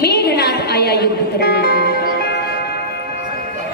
मेघनाथ आया युद्ध करने।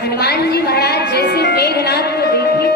हनुमान जी महाराज जैसे मेघनाथ को देखे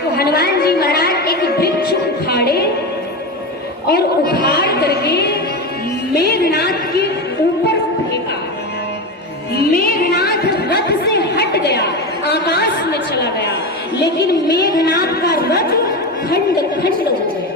तो हनुमान जी महाराज एक वृक्ष उखाड़े और उखाड़ करके मेघनाथ के ऊपर फेंका। मेघनाथ रथ से हट गया, आकाश में चला गया, लेकिन मेघनाथ का रथ खंड खंड हो गया।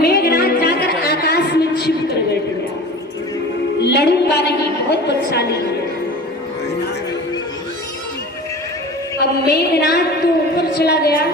मेघनाथ जाकर आकाश में छिप कर बैठ गया। लड़ूंगा नहीं, बहुत बलशाली है। अब मेघनाथ तो ऊपर चला गया,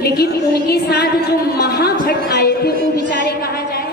लेकिन उनके साथ जो महाभट आए थे वो बेचारे कहाँ जाए?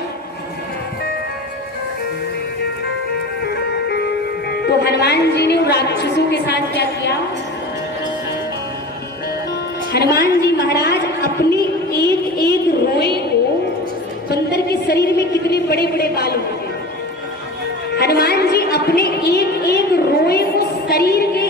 तो हनुमान जी ने राक्षसों के साथ क्या किया? हनुमान जी महाराज अपने एक एक रोए को, बंदर के शरीर में कितने बड़े बड़े बाल होते हैं, हनुमान जी अपने एक एक रोए को शरीर के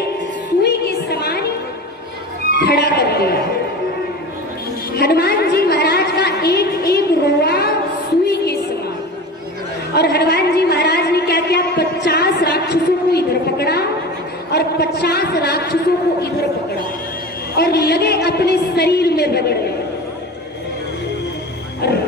सुई के समान खड़ा कर दिया। हनुमान जी महाराज का एक एक रोआ सुई के समान। और हनुमान जी महाराज ने क्या किया? 50 राक्षसों को इधर पकड़ा और 50 राक्षसों को इधर पकड़ा और लगे अपने शरीर में रगड़ने।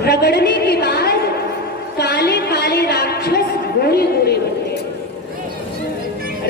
रगड़ने के बाद काले काले राक्षस गोरे गोरे बन गए।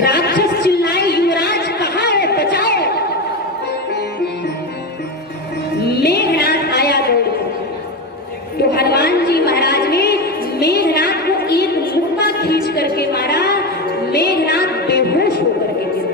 राक्षस चिल्लाए, युवराज कहाँ है, बचाओ। मेघनाथ आया दौड़। तो हनुमान जी महाराज ने मेघनाथ को एक मुक्का खींच करके मारा। मेघनाथ बेहोश होकर के गिरा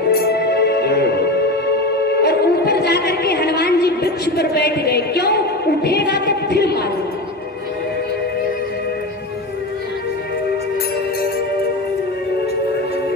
और ऊपर जाकर के हनुमान जी वृक्ष पर बैठ गए। क्यों? उठेगा तो फिर मारूंगा।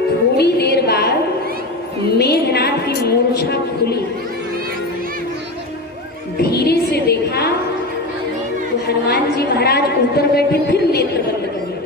थोड़ी देर बाद मेघनाथ की मूर्छा खुली। धीरे से देखा तो हनुमान जी महाराज ऊपर बैठे, फिर नेत्र बंद कर लिए।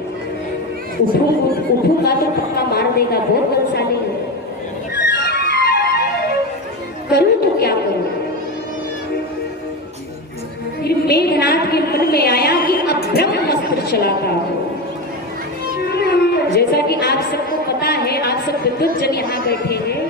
उठूंगा तो पक्का मार देगा, बहुत बलशाली है। करूं तो क्या करूं? फिर मेघनाथ के मन में आया कि अब ब्रह्मास्त्र चलाता हूं। जैसा कि आप सबको पता है, आप सब विद्वत जन यहाँ बैठे हैं,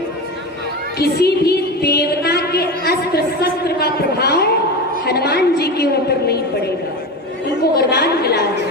किसी भी देवता के अस्त्र शस्त्र का प्रभाव हनुमान जी के ऊपर नहीं पड़ेगा, उनको वरदान मिला है।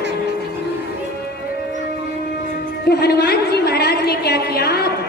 तो हनुमान जी महाराज ने क्या किया?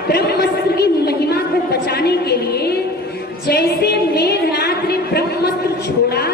ब्रह्मास्त्र की महिमा को बचाने के लिए जैसे मेघनाथ ने ब्रह्मास्त्र छोड़ा,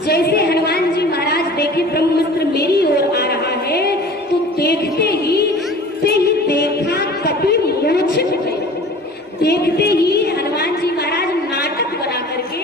जैसे हनुमान जी महाराज देखे ब्रह्मास्त्र मेरी ओर आ रहा है, तो देखते ही देखा कभी मूर्छित गए। देखते ही हनुमान जी महाराज नाटक बना करके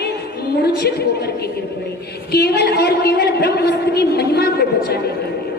मूर्छित होकर के गिर पड़े, केवल और केवल ब्रह्मास्त्र की महिमा को बचाने के लिए।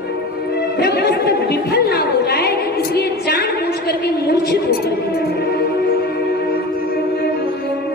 ब्रह्मास्त्र विफल ना हो जाए इसलिए जानबूझ करके मूर्छित होकर गिरे।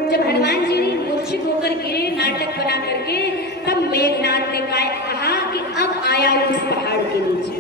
जब हनुमान जी ने मूर्छित होकर गिरे नाटक बना करके, तब मेघनाथ ने कहा कि अब आया इस पहाड़ के नीचे,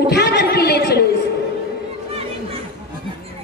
उठा करके ले चलो इसको।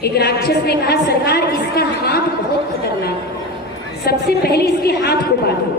एक राक्षस ने कहा, सरकार इसका हाथ बहुत खतरनाक है, सबसे पहले इसके हाथ को बांधो।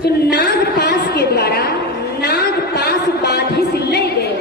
तो नागपाश के द्वारा नागपाश बांधे से ले गए।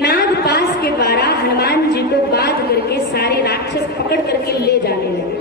नागपाश के द्वारा हनुमान जी को बांध करके सारे राक्षस पकड़ करके ले जाने लगे।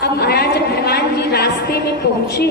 अब महाराज जब हनुमान जी रास्ते में पहुंचे,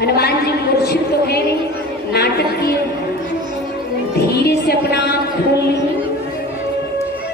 हनुमान जी मूर्छित तो है नहीं, नाटक किए, धीरे से अपना आप खोल लिए।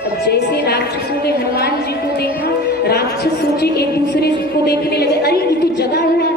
अब जैसे राक्षसों ने हनुमान जी को देखा, राक्षस सोचे एक दूसरे को देखने लगे, अरे ये तो जगा हुआ।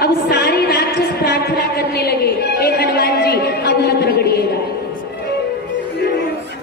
अब सारे राक्षस प्रार्थना करने लगे, हे हनुमान जी अब मत रगड़िएगा,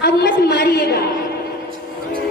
अब मत मारिएगा,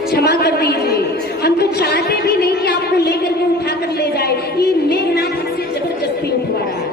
क्षमा कर दीजिए, हम तो चाहते भी नहीं कि आपको लेकर के उठा कर ले जाए, ये मेघनाथ से जबरदस्ती उठवा रहा है।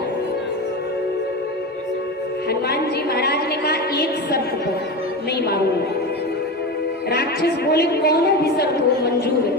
हनुमान जी महाराज ने कहा, एक शर्त पर नहीं मारूंगा। राक्षस बोले, कौनो भी शर्त हो मंजूर है।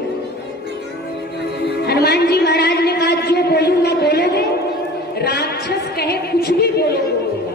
हनुमान जी महाराज ने कहा, जो बोलूंगा बोलोगे। राक्षस चाहे कुछ भी बोलो बोलो।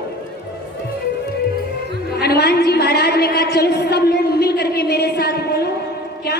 हनुमान जी महाराज ने कहा चलो सब लोग मिल करके मेरे साथ बोलो। क्या?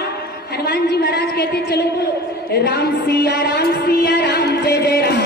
हनुमान जी महाराज कहते चलो बोलो, राम सिया राम जय जय राम।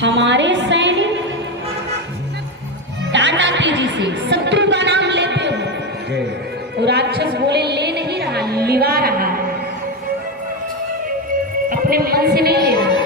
हमारे सैनिक टाटा तेजी से शत्रु का नाम लेते हो। तो राक्षस बोले ले नहीं रहा, लिवा रहा, अपने मन से नहीं ले रहा।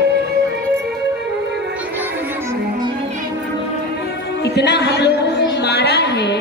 इतना हम लोगों को मारा है,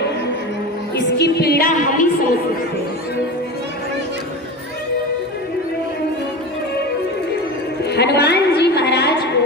इसकी पीड़ा हम ही समझ सकते हैं। हनुमान जी महाराज को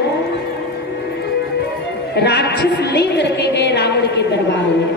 राक्षस ले करके गए रावण के दरबार में।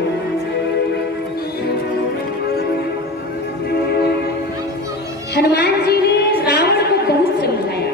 हनुमान जी ने रावण को बहुत समझाया,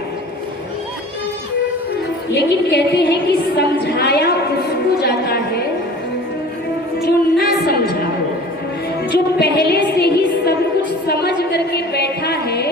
लेकिन कहते हैं कि समझाया उसको जाता है जो ना समझा हो, जो पहले से ही सब कुछ समझ करके बैठा है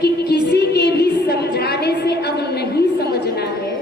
कि किसी के भी समझाने से अब नहीं समझना है,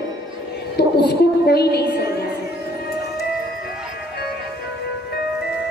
तो उसको कोई नहीं समझा।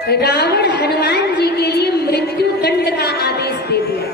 रावण हनुमान जी के लिए मृत्यु दंड का आदेश दे दिया।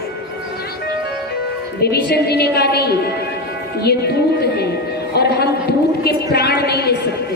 विभीषण जी ने कहा नहीं, ये दूत हैं और हम दूत के प्राण नहीं ले सकते।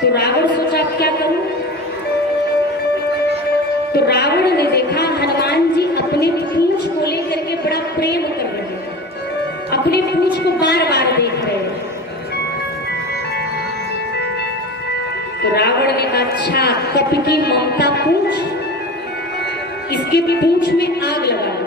तो रावण सोचा अब क्या करूं? तो रावण ने देखा हनुमान जी अपने पूंछ को लेकर के बड़ा प्रेम कर रहे हैं, अपने पूंछ को बार बार देख रहे हैं। तो रावण ने कहा अच्छा, कप की ममता पूंछ, इसके पूंछ में आग लगा दो।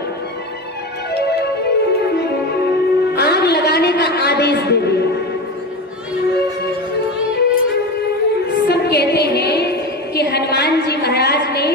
आग लगाने का आदेश दे दिया। सब कहते हैं कि हनुमान जी महाराज ने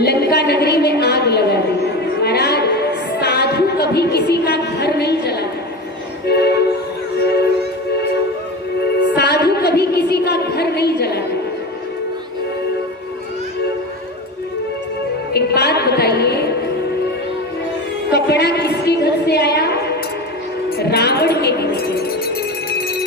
लंका नगरी में आग लगा दी। महाराज, साधु कभी किसी का घर नहीं जलाता, साधु कभी किसी का घर नहीं जलाता। एक बात बताइए, कपड़ा किसके घर से आया? रावण के घर से।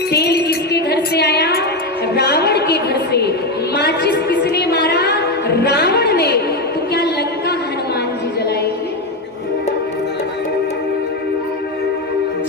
तेल किसके घर से आया? रावण के घर से। माचिस किसने मारा? रावण ने। तो क्या लंका हनुमान जी जलाएंगे?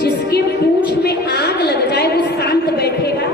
जिसके पूंछ में आग लग जाए वो शांत बैठेगा?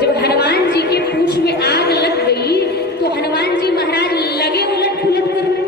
जब हनुमान जी के पूंछ में आग लग गई तो हनुमान जी महाराज लगे उलट पुलट करने,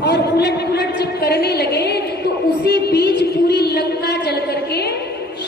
और उलट पुलट जब करने लगे तो उसी बीच पूरी लंका जल करके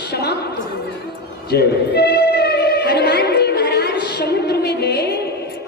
समाप्त हो गई। हनुमान जी महाराज समुद्र में गए,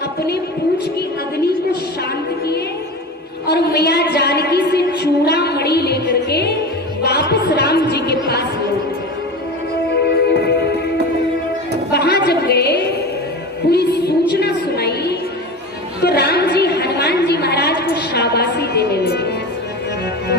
अपने पूंछ की अग्नि को शांत किए और मैया जानकी से चूड़ा मणि लेकर के वापस राम जी के पास लौटे। वहां जब गए, पूरी सूचना सुनाई तो राम जी हनुमान जी महाराज को शाबाशी देने लगे।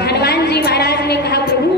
हनुमान जी महाराज ने कहा प्रभु,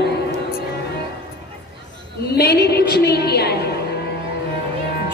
मैंने कुछ नहीं किया है,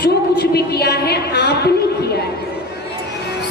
जो कुछ भी किया है आपने किया है।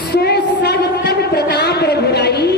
सो सब तब प्रताप रघुराई,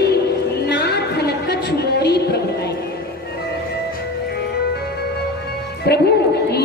नाथ न कछु मोरी प्रभुराई। प्रभु,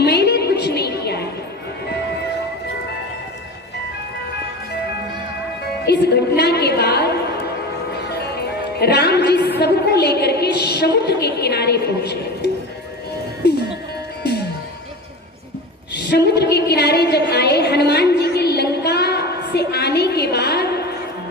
मैंने कुछ नहीं किया है, इस घटना के बाद राम जी सबको लेकर के समुद्र के किनारे पहुंचे। समुद्र के किनारे जब आए, हनुमान जी के लंका से आने के बाद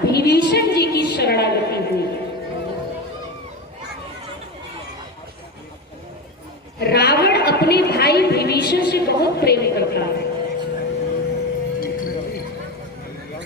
विभीषण जी की शरणागति हुई। रावण अपने भाई विभीषण से बहुत प्रेम करता है।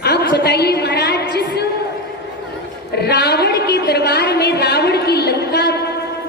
आप बताइए महाराज, जिस रावण के दरबार में, रावण की लंका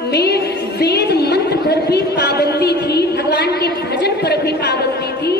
में वेद मंत्र पर भी पाबंदी थी, भगवान के भजन पर भी पाबंदी थी,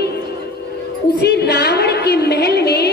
उसी रावण के महल में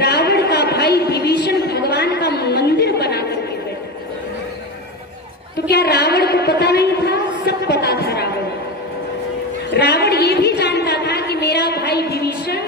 रावण का भाई विभीषण भगवान का मंदिर बना करके बैठा। तो क्या रावण को पता नहीं था? सब पता था। रावण ये भी जानता था कि मेरा भाई विभीषण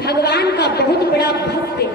भगवान का बहुत बड़ा भक्त है।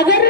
अगर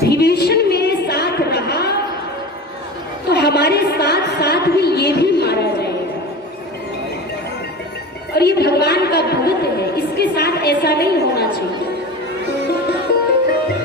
विभीषण मेरे साथ रहा तो हमारे साथ साथ भी ये भी मारा जाएगा, और ये भगवान का भक्त है, इसके साथ ऐसा नहीं होना चाहिए।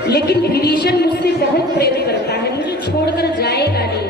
लेकिन विभीषण मुझसे बहुत प्रेम करता है, मुझे छोड़कर जाएगा नहीं।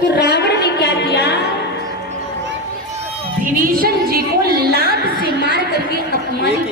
तो रावण ने क्या किया? विभीषण जी को लात से मार करके अपमानित।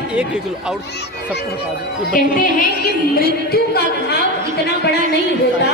कहते हैं कि मृत्यु का घाव इतना बड़ा नहीं होता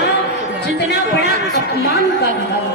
जितना बड़ा अपमान का घाव।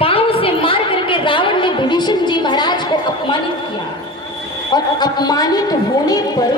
पांव से मार करके रावण ने विभीषण जी महाराज को अपमानित किया, और अपमानित होने पर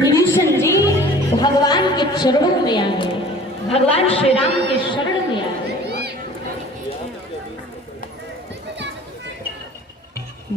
विभीषण जी भगवान के चरणों में आ गए, भगवान श्री राम के शरण में आ गए।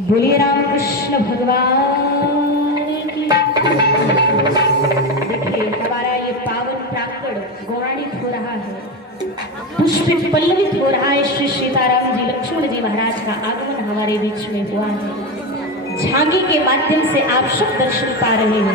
बोलिए रामकृष्ण भगवान की। देखिए हमारा ये पावन प्रांगण गौराणित हो रहा है, पुष्पित पल्लवित हो रहा है। श्री सीताराम जी लक्ष्मण जी महाराज का आगमन हमारे बीच में हुआ है। झांकी के माध्यम से आप सब दर्शन पा रहे हो।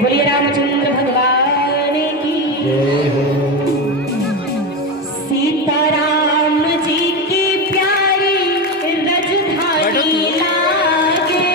बोलिए रामचंद्र भगवान की। सीताराम जी की प्यारी रजधानी लागे,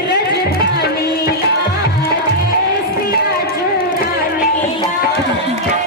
रजधानी लागे, सिया चुरानी लागे,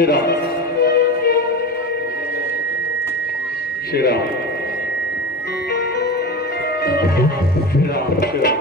श्री राम श्री राम श्री राम श्री राम।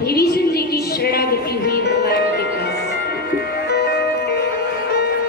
विभीषण जी की शरणागति हुई भगवान के पास।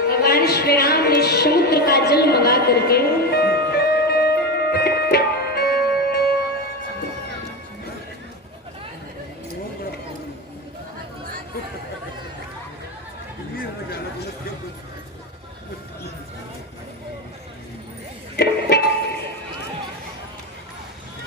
भगवान श्री राम ने समुद्र का जल मंगा करके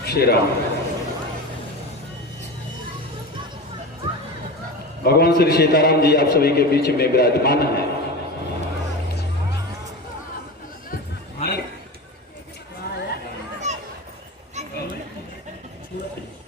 श्री राम। भगवान श्री सीताराम जी आप सभी के बीच में विराजमान है।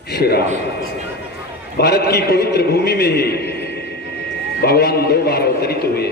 श्री राम। भारत की पवित्र भूमि में ही भगवान 2 बार अवतरित हुए,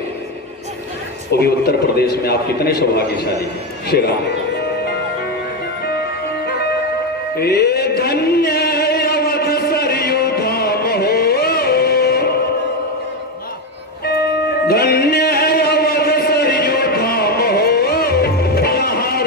वो भी उत्तर प्रदेश में। आप कितने सौभाग्यशाली। श्री राम। धन्य अवध सरयू धाम हो, धन्य अवध सरयू धाम हो, जहाँ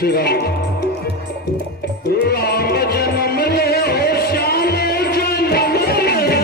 श्री राम। राम जन्म ले श्याम जन्म ले,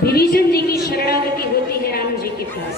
विभीषण जी की शरणागति होती है राम जी के पास।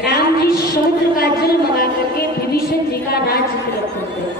राम जी समुद्र का जल मंगा करके विभीषण जी का राज्य तिलक करते हैं।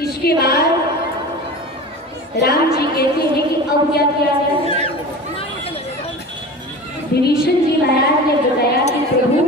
इसके बाद राम जी कहते हैं कि अब क्या किया जाए। विभीषण जी महाराज ने बताया कि प्रभु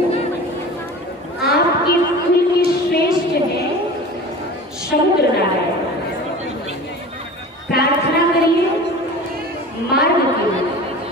आपके कुल के श्रेष्ठ हैं समुद्र नारायण, प्रार्थना करिए मार्ग की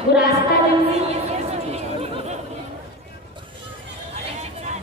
वो रास्ता देंगे।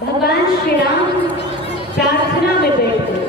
भगवान श्री राम प्रार्थना में बैठ गए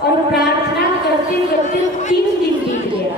और प्रार्थना करते करते 3 दिन बीत गया।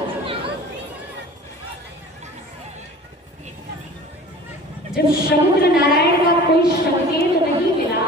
जब समुद्र नारायण का कोई संकेत नहीं मिला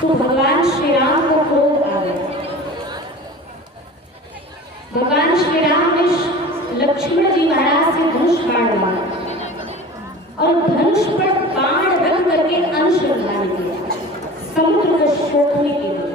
तो भगवान श्री राम को क्रोध आ गया। भगवान श्री राम ने लक्ष्मण जी महाराज से धनुष बाण मारा और धनुष पर बाण रख करके अनुसंधान किया समुद्र को सोखने के लिए।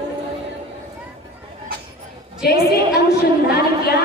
जैसे अनुसंधान किया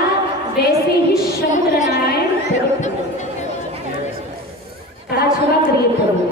वैसे ही समुद्र नारायण प्रकट हुए। क्षमा करिए प्रभु,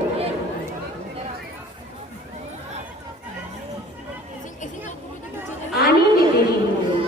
आने में देरी हो गई,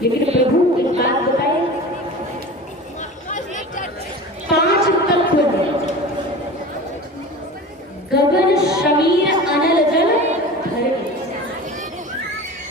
लेकिन प्रभु एक बात बताए, 5 तत्व हैं, गगन समीर अनल जल धरती।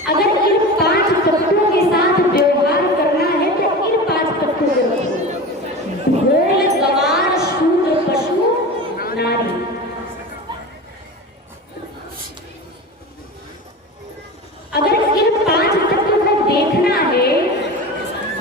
अगर इन 5 तत्वों के साथ व्यवहार करना है तो इन 5 तत्वों को रखो। ढोल गवार शूद्र पशु नारी। अगर इन 5 तत्वों को देखना है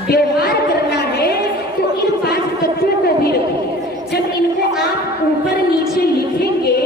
व्यवहार करना है तो इन 5 तत्वों को भी रखें। जब इनको आप ऊपर नीचे लिखेंगे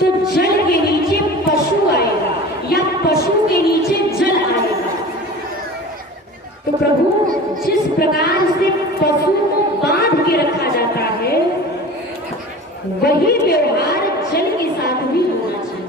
तो जल के नीचे पशु आएगा या पशु के नीचे जल आएगा। तो प्रभु जिस प्रकार से पशु को बांध के रखा जाता है वही व्यवहार जल के साथ भी होना चाहिए।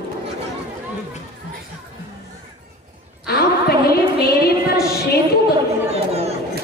आप पहले मेरे पर सेतु बंधन करवाइए,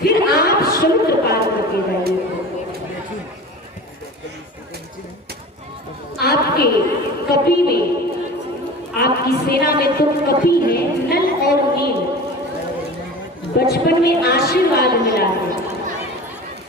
फिर आप समुद्र पार करके जाइए। आपके कपि में, आपकी सेना में तो कपि है नल और नील। बचपन में आशीर्वाद मिला है,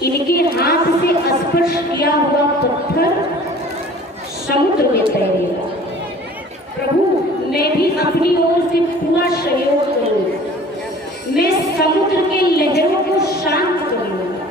इनके हाथ से स्पर्श किया हुआ पत्थर समुद्र में तैरेगा। प्रभु मैं भी अपनी ओर से पूरा सहयोग करूं। मैं समुद्र के लहरों को शांत करूंगा।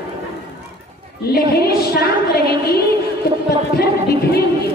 लहरें शांत रहेंगी तो पत्थर बिखरेंगे।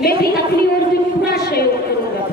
मैं भी अपनी ओर से पूरा सहयोग करूंगा।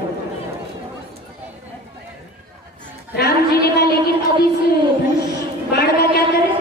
राम जी ने कहा लेकिन अब इस धनुष बाण का क्या करें?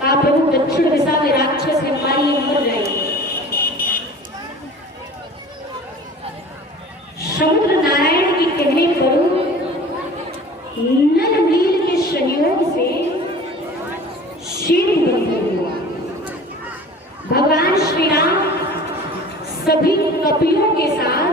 आप प्रभु दक्षिण दिशा में राक्षस है, मारिए मर जाएंगे। समुद्र नारायण के कहने पर नल नील के संयोग से सेतु बंधन हुआ। भगवान श्री राम सभी कपियों के साथ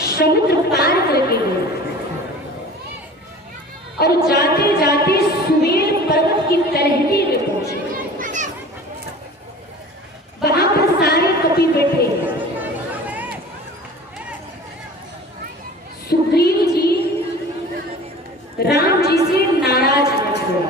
समुद्र पार करके गए और जाते जाते सुमेर पर्वत की तलहटी में पहुंचे। वहां पर सारे कपि बैठे हैं। सुग्रीव जी राम जी से नाराज है।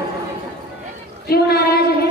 क्यों नाराज है?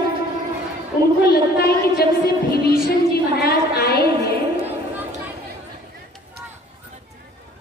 उनको लगता है कि जब से विभीषण जी महाराज आए हैं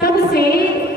तब से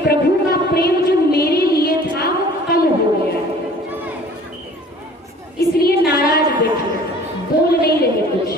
प्रभु का प्रेम जो मेरे लिए था वो कम हो गया, इसलिए नाराज बैठे, बोल नहीं रहे कुछ।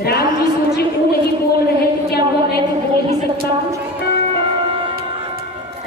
राम जी सोचे वो नहीं बोल रहे तो क्या हुआ, मैं तो बोल ही सकता हूं।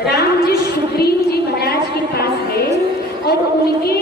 राम जी सुग्रीव जी महाराज के पास गए और उनके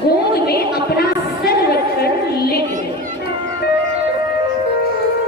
गोद में अपना सर रखकर लेट गए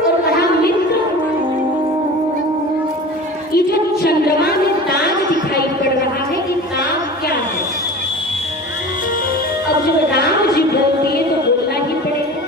और कहा मित्र, ये जो चंद्रमा में दाग दिखाई पड़ रहा है ये दाग क्या है? अब जब राम जी बोल दिए तो बोलना ही पड़ेगा।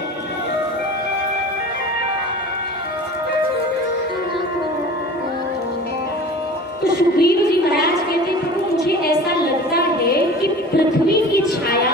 तो सुग्रीव जी महाराज कहते प्रभु मुझे ऐसा लगता है कि पृथ्वी की छाया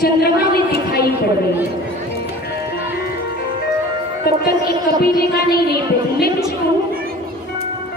चंद्रमा में दिखाई पड़ रही है। तब तक एक कपि ने कहा नहीं नहीं प्रभु मैं कुछ कहूं।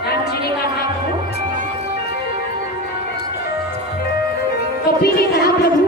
राम जी ने कहा हाँ कहो। कपि ने कहा प्रभु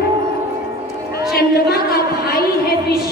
चंद्रमा का भाई है विष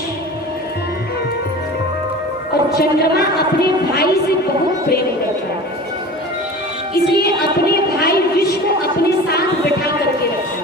और चंद्रमा अपने भाई से बहुत प्रेम करता है, इसलिए अपने भाई विष को अपने साथ बैठा करके रखा।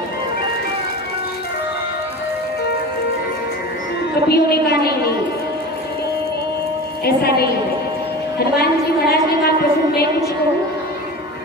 कपियों ने कहा नहीं नहीं ऐसा नहीं है। हनुमान जी महाराज ने कहा प्रभु मैं कुछ कहूं।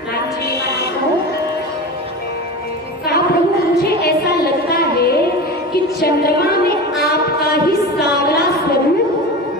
राम जी ने कहा प्रभु मुझे ऐसा लगता है कि चंद्रमा में आपका ही सांवला स्वरूप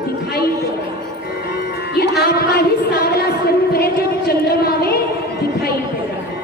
दिखाई पड़ रहा है। ये आपका ही सांवला स्वरूप है जो चंद्रमा में दिखाई पड़ रहा है।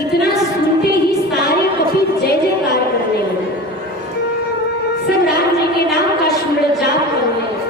इतना सुनते ही सारे कपि जय जयकार करने लगे, सब राम जी के नाम का स्मरण जाप करने लगे।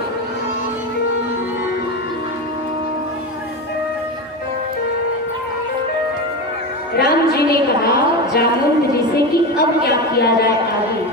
राम जी ने कहा जामवंत जी से कि अब क्या किया जाए आगे।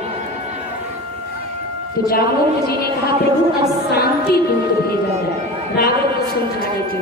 तो जामवंत जी ने कहा प्रभु अब शांति दूत भेजा जाए, रावण को समझा देते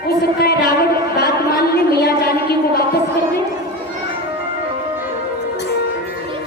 हो सकता है रावण बात मान ले, मैया जानकी को वापस कर दे।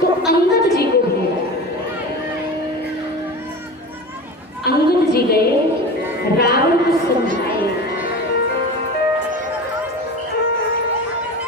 तो अंगद जी को भेजा। अंगद जी गए, रावण को समझाए,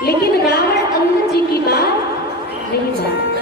लेकिन रावण अंगद जी की बात नहीं माना।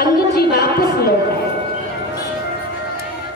अंगद जी वापस लौट आए,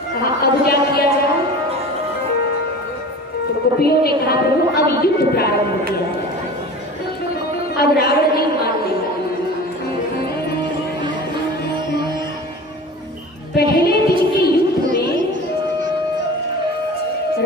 कहा अब क्या किया जाए। तो कपियों ने कहा प्रभु अब युद्ध प्रारंभ किया जाए। अब रावण नहीं मानने लगा। पहले दिन के युद्ध में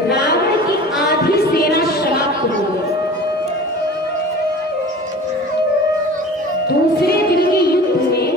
रावण की आधी सेना समाप्त हो गई। दूसरे दिन के युद्ध में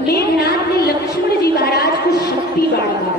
मेघनाथ ने लक्ष्मण जी महाराज को शक्ति बांटा।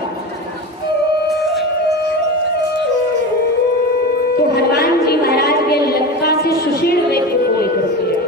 तो हनुमान जी महाराज ने लंका से सुषेण वैद्य को लेकर के आए।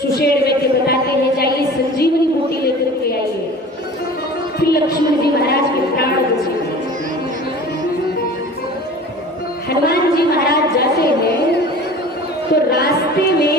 सुषेण वैद्य बताते हैं जाइए संजीवनी बूटी लेकर के आइए। फिर लक्ष्मण जी महाराज के प्राण बचे। हनुमान जी महाराज जाते हैं तो रास्ते में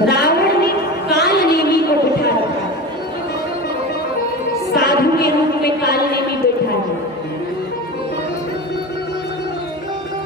रावण ने कालनेमी को बिठा रखा, साधु के रूप में कालनेमी बैठा है।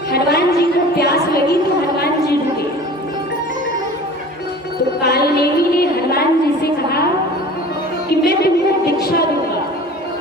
हनुमान जी को प्यास लगी तो हनुमान जी रुके। तो कालनेमी ने हनुमान जी से कहा कि मैं तुमको दीक्षा दूंगा,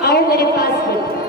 आओ मेरे पास बैठो।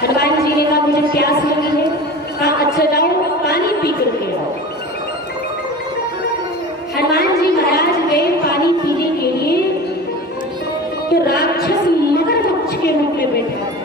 हनुमान जी ने कहा मुझे प्यास लगी है। कहा अच्छा जाओ पानी पी करके आओ। हनुमान जी महाराज गए पानी पीने के लिए, तो राक्षस मगरमच्छ के रूप में बैठा था।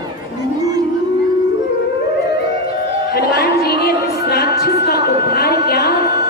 हनुमान जी ने उस राक्षस का उद्धार किया।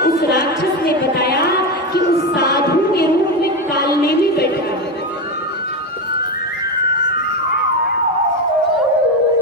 उस राक्षस ने बताया कि उस साधु के रूप में कालनेमी बैठा है।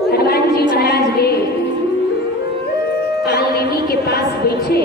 हनुमान जी महाराज गए, कालनेमी के पास बैठे।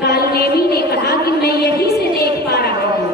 कालनेमी ने कहा कि मैं यहीं से देख पा रहा हूं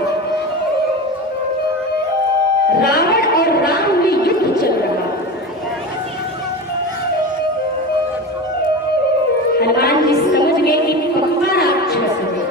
रावण और राम में युद्ध चल रहा। हनुमान जी समझ गए कि पक्का राक्षस है,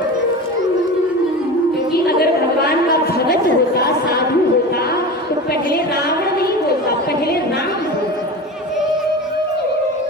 क्योंकि अगर भगवान का भगत होता, साधु होता, तो पहले रावण नहीं बोलता, पहले राम बोलता।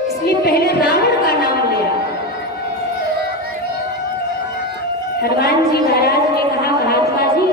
इसलिए पहले रावण का नाम लिया। हनुमान जी महाराज ने कहा महात्मा जी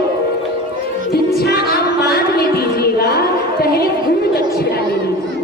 दीक्षा आप बाद में दीजिएगा, पहले गुरु दक्षिणा ले लीजिए।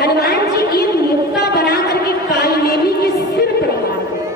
हनुमान जी एक मुक्ता बना करके कालनेमी के सिर पर मार दिया।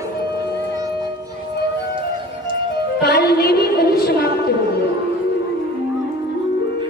कालनेमी वही समाप्त हो गया।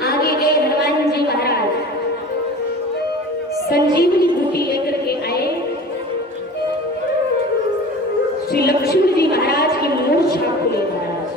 आगे गए हनुमान जी महाराज, संजीवनी बूटी लेकर के आए। श्री लक्ष्मण जी महाराज की मूर्छा खुली महाराज।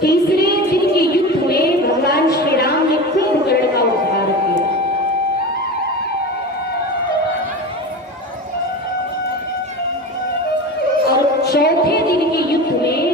तीसरे दिन के युद्ध में भगवान श्री राम ने कुंभकर्ण का उद्धार किया। और चौथे दिन के युद्ध में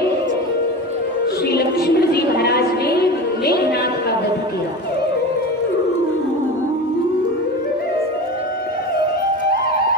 श्री लक्ष्मण जी महाराज ने मेघनाथ का वध किया।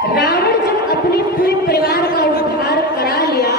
रावण जब अपने पूरे परिवार का उद्धार करा लिया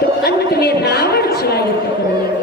तो अंत में रावण चला युद्ध करने लगा।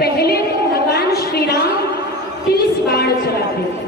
पहले तो भगवान श्री राम 30 बाण चलाते थे।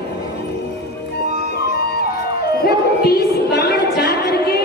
वो 30 बाण जा करके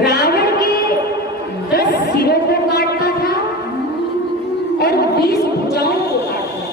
रावण के 10 सिरों को काटता था और 20 भुजाओं को काटता था।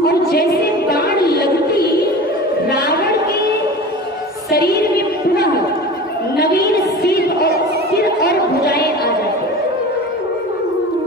और जैसे बाण लगती रावण के शरीर में पुनः नवीन सिर और भुजाएं आ जाती।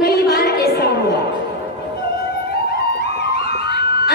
कई बार ऐसा हुआ।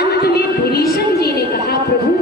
अंत में विभीषण जी ने कहा, प्रभु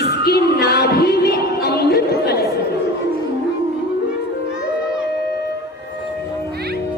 इसके नाभि में अमृत कलश है,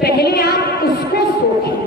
पहले आप उसको सोखें।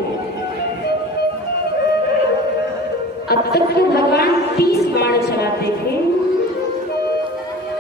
अब तक तो भगवान 30 बाण चलाते थे,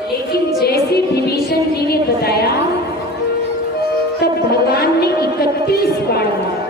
लेकिन जैसे विभीषण जी ने बताया तब भगवान ने 31 बाण मारा।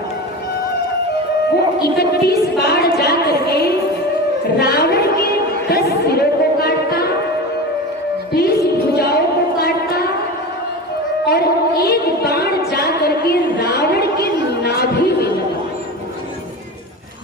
वो 31 बाण जा करके रावण के 10 सिरों को काटता, 20 भुजाओं को काटता और एक बाण जा करके रावण के नाभि में लगा।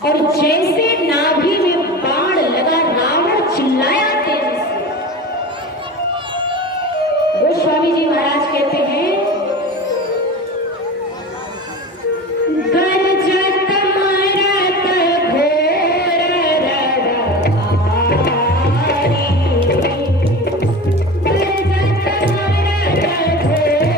और जैसे नाभि में बाण लगा रावण चिल्लाया तेजी से। गोस्वामी जी महाराज कहते हैं, गरजत मरत घोर रड़ारी, गरजत मरत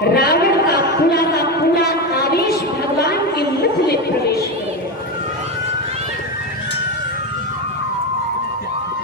रावण का पूरा आवेश भगवान के मुख में प्रवेश कर गया।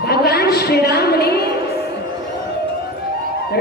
भगवान श्री राम ने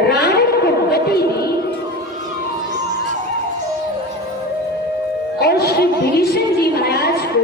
रावण को गति दी और श्री विभीषण जी महाराज को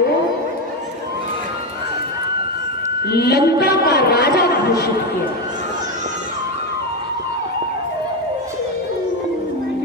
लंका का राजा घोषित किया।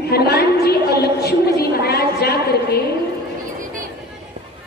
हनुमान जी और लक्ष्मण जी महाराज जाकर के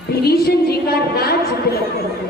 विभीषण जी का राज तिलक करते।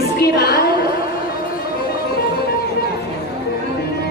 इसके बाद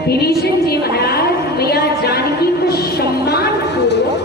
विभीषण जी महाराज मैया जानकी को सम्मान पूर्वक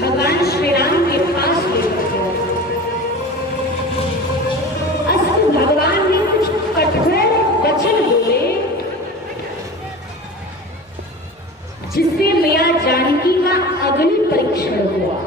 भगवान श्री राम के पास ले गए। अस्तु भगवान ने कुछ कठोर वचन बोले जिससे मैया जानकी का अग्नि परीक्षण हुआ।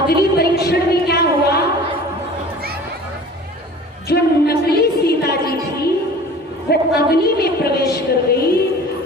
अग्नि परीक्षण में क्या हुआ? जो नकली सीता जी थी वो अग्नि में प्रवेश कर गई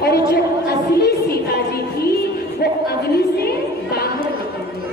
और जो असली सीता जी थी वो अग्नि से बाहर निकल गई।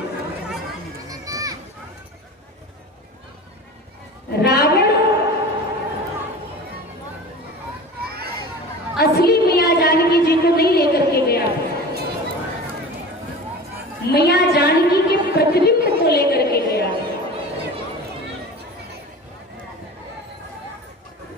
रावण असली मैया जानकी जी को नहीं लेकर के गया, मैया जानकी के प्रतिबिंब को लेकर के गया।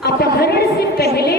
अपहरण से पहले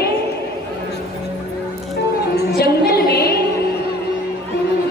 जंगल में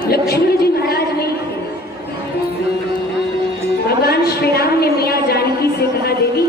लक्ष्मण जी महाराज नहीं थे। भगवान श्री राम ने मैया जानकी से कहा, देवी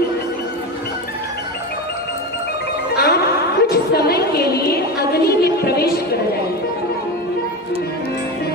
आप कुछ समय के लिए अग्नि में प्रवेश कर जाइए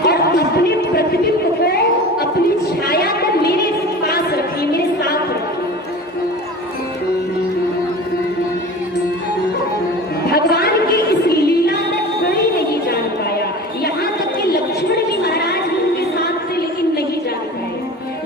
और अपने प्रतिबिंब को, अपनी छाया को मेरे पास रखिए, मेरे साथ रखिए। भगवान की इस लीला को कोई नहीं जान पाया, यहाँ तक कि लक्ष्मण जी महाराज भी उनके साथ थे लेकिन नहीं जान पाए।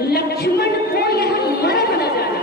लक्ष्मण को यह मर्म न जाना,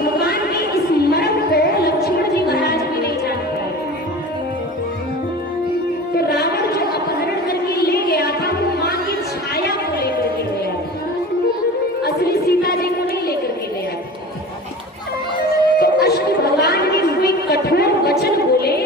भगवान के इस मर्म को लक्ष्मण जी महाराज भी नहीं जान पाए। तो रावण जो अपहरण करके ले गया था वो मां की छाया को लेकर के गया, असली सीता जी को नहीं लेकर के गया। तो अष्ट भगवान ने हुए कठोर वचन बोले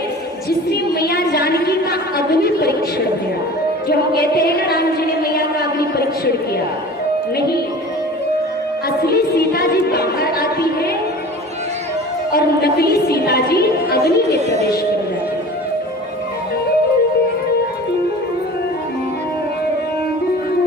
जिससे मैया जानकी का अग्नि परीक्षण किया। जो हम कहते हैं ना, राम जी ने मैया का अग्नि परीक्षण किया, नहीं, असली सीता जी बाहर आती है और नकली सीता जी अग्नि में प्रवेश कर जाती है।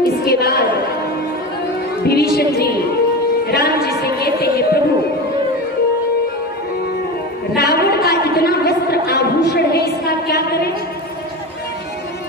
इसके बाद विभीषण जी राम जी से कहते हैं, प्रभु रावण का इतना वस्त्र आभूषण है, इसका क्या करें?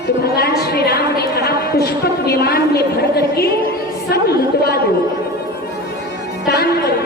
तो भगवान श्री राम ने कहा, पुष्पक विमान में भर करके सब लुटवा दो, दान करो।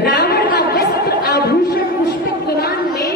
रावण का वस्त्र आभूषण पुष्पक विमान में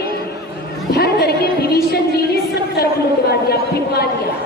भर करके विभीषण जी ने सब तरफ लुटवा दिया, फिरवा दिया।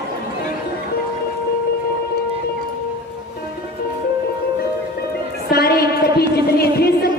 सारे कपि जितने थे सब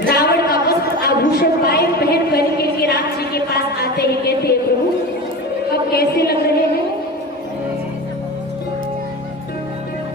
रावण का वस्त्र आभूषण पाए, पहन के राम जी के पास आते हैं, कहते हैं, प्रभु अब कैसे लग रहे हैं?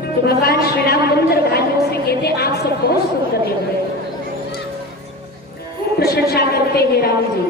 तो भगवान श्री राम बंदर भाइयों से कहते, आप सब बहुत सुंदर लग रहे हैं। प्रशंसा करते हैं राम जी।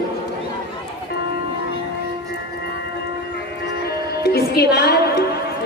इसके बाद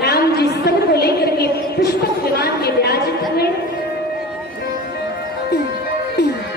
राम जी सबको लेकर के पुष्पक विमान में विराजित हुए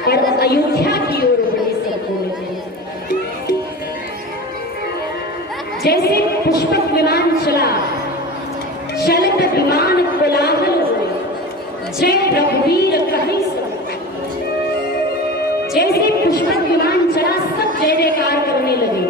और अयोध्या की ओर बढ़े सबको लेकर। जैसे पुष्पक विमान चला, चलत विमान कोलाहल हुए, जय रघुवीर कहीं सब। जैसे पुष्पक विमान चला, सब जय जयकार करने लगे।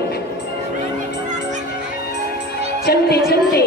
चलते चलते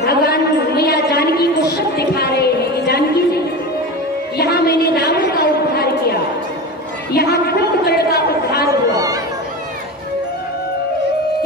भगवान मैया जानकी को शब्द दिखा रहे हैं कि जानकी जी, यहाँ मैंने रावण का उद्धार किया, यहाँ कुंभकर्ण का उद्धार हुआ,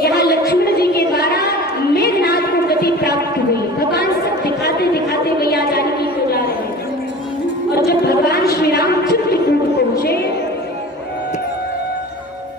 यहाँ लक्ष्मण जी के द्वारा मेघनाथ को गति प्राप्त हुई। भगवान सब दिखाते दिखाते मैया जानकी को जा रहे हैं। और जब भगवान श्री राम चित्रकूट पहुंचे,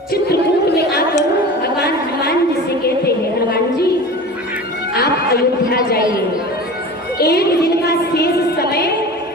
चित्रकूट में आकर भगवान हनुमान जी से कहते हैं, हनुमान जी आप अयोध्या जाइए, एक दिन का शेष समय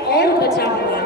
और बचा हुआ,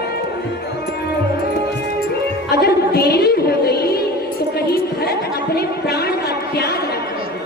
अगर देरी हो गई तो कहीं भरत अपने प्राण का त्याग न कर दे,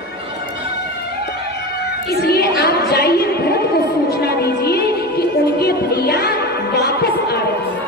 इसलिए आप जाइए, भरत को सूचना दीजिए कि उनके भैया वापस आ रहे हैं।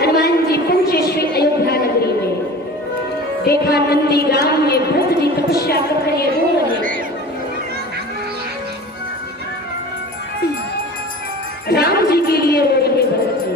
हनुमान जी पहुंचे श्री अयोध्या नगरी में, देखा नंदी ग्राम में भरत जी तपस्या कर रहे, रो रहे। राम जी के लिए रो रहे भरत जी,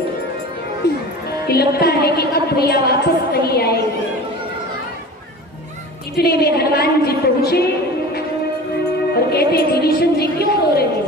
कि लगता है कि अब भैया वापस नहीं आएंगे। इतने में हनुमान जी पहुंचे और कहते, विभीषण जी क्यों रो रहे हैं?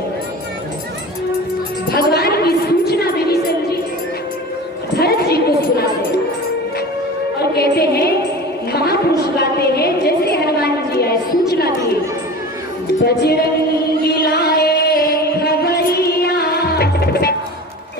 भगवान की सूचना विभीषण जी भरत जी को सुनाते और कहते हैं, महापुरुष गाते हैं, जैसे हनुमान जी आए सूचना दी, बजरंगी लाए खबरिया,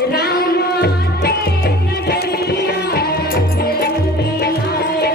राम आते नगरिया, बजरंगी लाए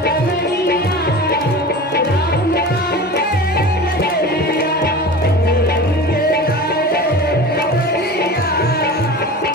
खबरिया, राम आते नगरिया, बजरंगी लाए खबरिया,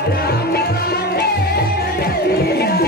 राम आते नगरिया।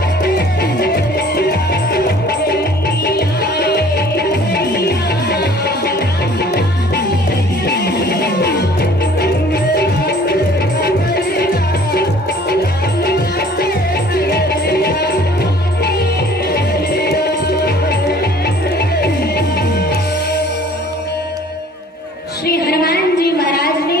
श्री हनुमान जी महाराज ने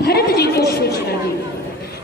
भरत जी को सूचना दी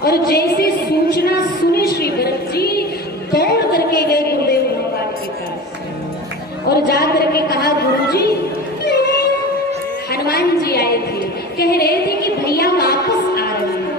और जैसे सूचना सुनी श्री भरत जी दौड़ करके गए गुरुदेव भगवान के पास और जा करके कहा गुरुजी, हनुमान जी आए थे, कह रहे थे कि भैया वापस आ रहे हैं।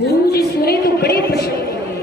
गुरु जी सुने तो बड़े प्रसन्न हुए।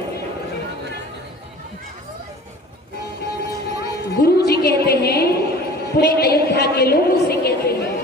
गुरु जी कहते हैं, पूरे अयोध्या के लोगों से कहते हैं,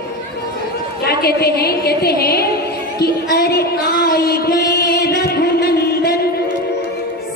क्या कहते हैं? कहते हैं कि अरे आई गए रघुनंदन,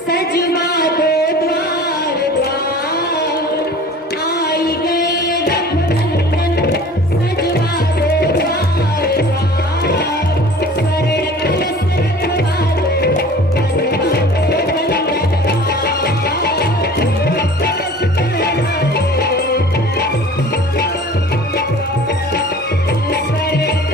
सजवा दो द्वार द्वार। आई गए रघुनंदन, सजवा दो द्वार द्वार। स्वर्ण कलश रखवा दो, सजवा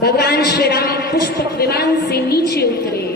भगवान श्री राम पुष्पक विमान से नीचे उतरे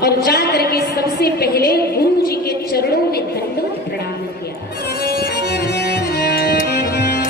और जा करके सबसे पहले गुरु जी के चरणों में दंडवत प्रणाम किया।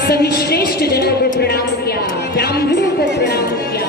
सभी श्रेष्ठ जनों को प्रणाम किया, ब्राह्मणों को प्रणाम किया।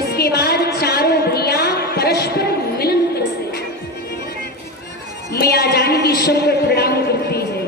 उसके उसके बाद चारों भैया परस्पर मिलन करते हैं। मैया जानकी सबको प्रणाम करती है।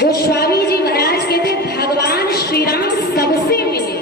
गोस्वामी जी महाराज कहते भगवान श्री राम सबसे मिले,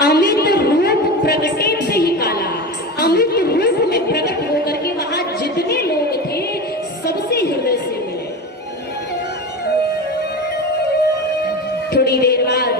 अमित रूप प्रगटे से ही काला। अमित रूप में प्रकट होकर के वहां जितने लोग थे सबसे हृदय से मिले। थोड़ी देर बाद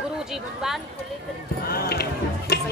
गुरु जी भगवान को लेकर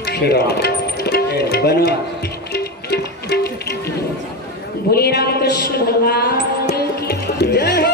श्री राम बनवा बोले रामकृष्ण भगवान की जय हो।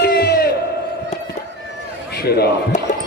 श्री राम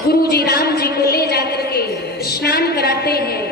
गुरु जी राम जी को ले जाकर के स्नान कराते हैं,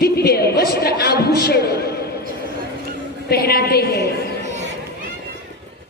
दिव्य वस्त्र आभूषण पहनाते हैं।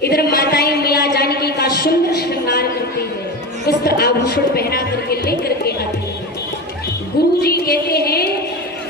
इधर माताएं मैया जानकी का सुंदर श्रृंगार करती है, वस्त्र आभूषण पहना करके लेकर के आती है। गुरु जी कहते हैं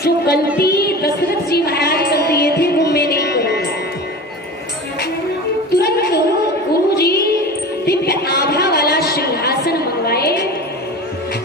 जो गलती दशरथ जी महाराज कर दिए थे वो मैं नहीं करूंगा। तुरंत गुरु जी दिव्य आभा वाला सिंहासन मंगवाए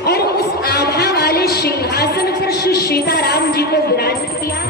और उस आभा वाले सिंहासन पर श्री सीताराम जी को विराजित किया।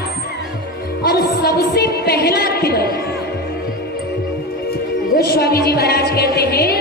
और सबसे पहला तिलक गोस्वामी जी महाराज कहते हैं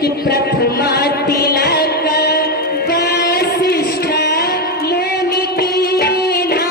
कि प्रथमा तिलक वशिष्ठ मुनि कीन्हा,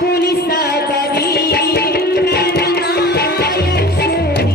पुलिसा बलि प्रणनाय सुनी।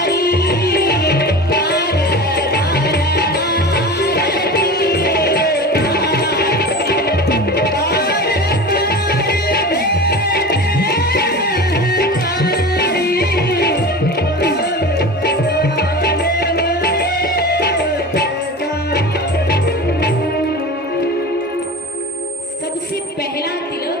सबसे पहला तिलक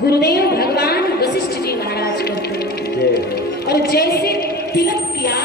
गुरुदेव भगवान वशिष्ठ जी महाराज करते हैं। और जैसे तिलक किया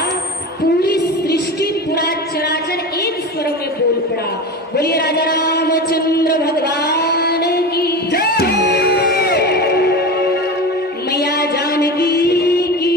पूरी सृष्टि पूरा चराचर एक स्वर में बोल पड़ा, बोलिए राजा रामचंद्र भगवान की मैया जानकी की।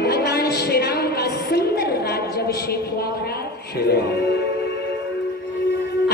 भगवान श्री राम का सुंदर राज्याभिषेक हुआ महाराज। श्री राम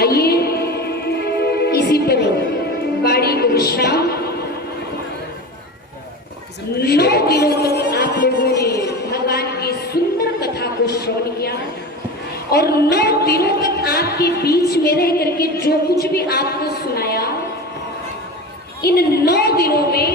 आइए इसी पर बाड़ी को विश्राम। 9 दिनों तक आप लोगों ने भगवान की सुंदर कथा को श्रवण किया और 9 दिनों तक आपके बीच में रह करके जो कुछ भी आपको सुनाया, इन 9 दिनों में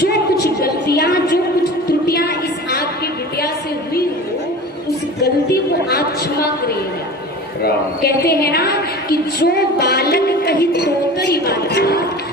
जो कुछ गलतियां जो कुछ त्रुटियां इस आपकी बिटिया से हुई हो उस गलती को आप क्षमा करिएगा। राम कहते हैं ना कि जो बालक कही तोतरी बाता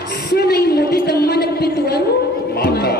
सुनई मुदित मन पितुरु माता।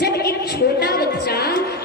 जब एक छोटा बच्चा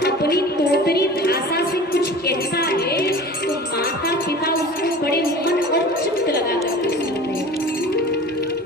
अपनी तोतरी भाषा से कुछ कहता है तो माता पिता उसको बड़े मन और चित्त लगा करके सुनते हैं।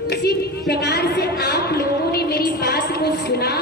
इसी प्रकार से आप लोगों ने मेरी बात को सुना,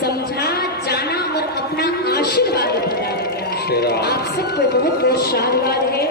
समझा, जाना और अपना आशीर्वाद प्रदान किया। आप सबको बहुत बहुत साधुवाद है,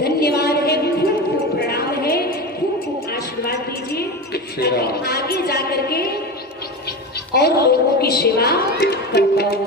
धन्यवाद है, खूब खूब प्रणाम है, खूब खूब आशीर्वाद दीजिए। आगे जाकर के और लोगों की सेवा करता हूँ।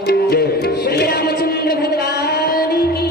श्री रामचंद्र भगवान की।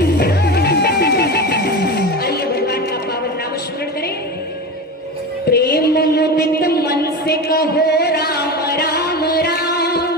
आइए भगवान का पावन नाम स्मरण करें। प्रेम मुदित मन से कहो राम राम राम,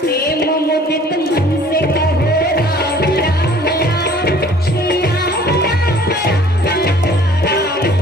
प्रेम मुदित मन से कहो राम राम राम, श्री राम राम राम राम राम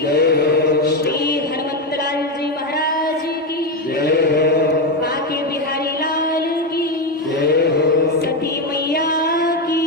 श्री हनुमंतलाल जी महाराज की, बाके बिहारी लाल की, सती मैया की,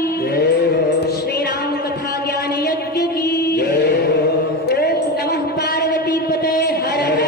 श्री राम कथा ज्ञान यज्ञ की, ओम नमः पार्वती पते हर हर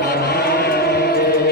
महादेव।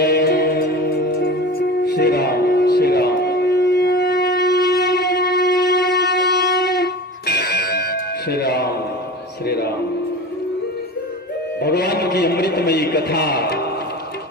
श्री राम श्री राम श्री राम श्री राम। भगवान की अमृतमयी कथा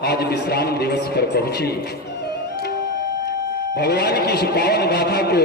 आज विश्राम दिवस पर पहुंची। भगवान की इस पावन गाथा को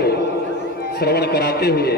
श्रवण कराते हुए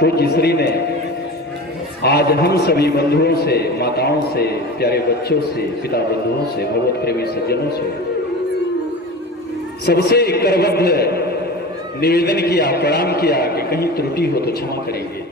पूज्य श्री ने आज हम सभी बंधुओं से, माताओं से, प्यारे बच्चों से, पिता बंधुओं से, भगवत प्रेमी सज्जनों से सबसे करबद्ध निवेदन किया, प्रणाम किया कि कहीं त्रुटि हो तो क्षमा करेंगे।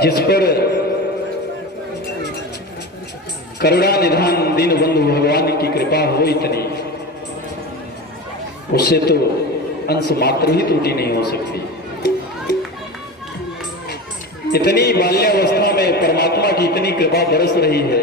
जिस पर करुणा निधान दीन बंधु भगवान की कृपा हो इतनी, उससे तो अंश मात्र ही त्रुटि नहीं हो सकती। इतनी बाल्यावस्था में परमात्मा की इतनी कृपा बरस रही है।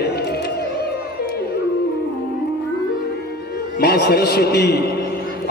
मां सरस्वती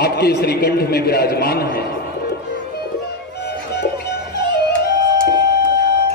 आपके श्रीकंठ में विराजमान है।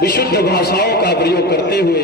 विशुद्ध भाषाओं का प्रयोग करते हुए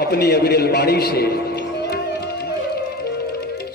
अपनी अविरल वाणी से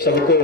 सबको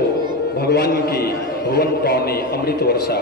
भगवान की भुवन पावनी अमृत वर्षा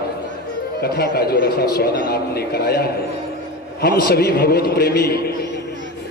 कथा का जो रसा स्वादन आपने कराया है, हम सभी भगवत प्रेमी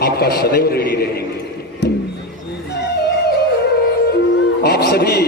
आपका सदैव ऋणी रहेंगे। आप सभी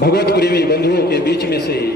भगवत प्रेमी बंधुओं के बीच में से ही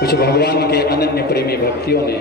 कुछ भगवान के अनन्य प्रेमी भक्तियों ने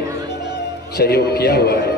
सहयोग किया हुआ है।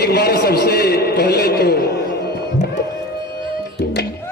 एक बार सबसे पहले तो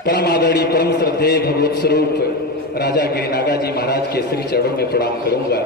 परम आदरणीय परम श्रद्धेय भगवत स्वरूप राजा गिरिनागा जी महाराज के श्री चरणों में प्रणाम करूंगा।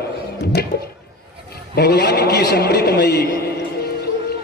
भगवान की समृद्धमयी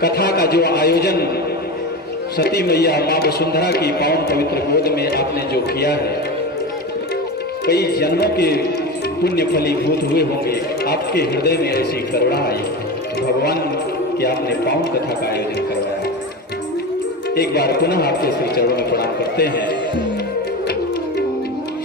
कथा का जो आयोजन सती मैया मां वसुंधरा की पावन पवित्र गोद में आपने जो किया है, कई जन्मों के पुण्य फलीभूत हुए होंगे। आपके हृदय में ऐसी करुणा आई, भगवान की आपने पावन कथा का आयोजन करवाया। एक बार पुनः आपके श्री चरणों में प्रणाम करते हैं।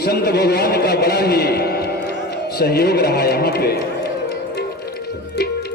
संत भगवान का बड़ा ही सहयोग रहा यहाँ पे।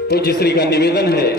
पूज्य श्री का निवेदन है,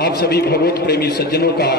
आप सभी भगवत प्रेमी सज्जनों का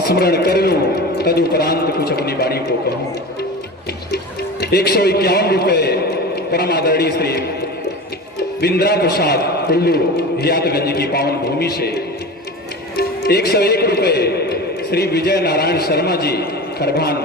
स्मरण कर लूं, तदुपरांत कुछ अपनी वाणी को कहूं। 151 रुपए परम आदरणीय श्री बिंद्रा प्रसाद कुल्लू हियातगंज की पावन भूमि से, 101 रुपए श्री विजय नारायण शर्मा जी खरभान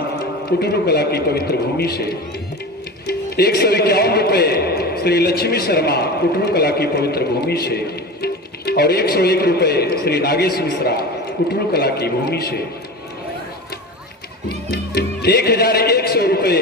कुटुरु कला की पवित्र भूमि से, 151 रुपए श्री लक्ष्मी शर्मा कुटुरु कला की पवित्र भूमि से और 101 रुपए श्री नागेश मिश्रा कुटुरु कला की भूमि से, 1100 रुपए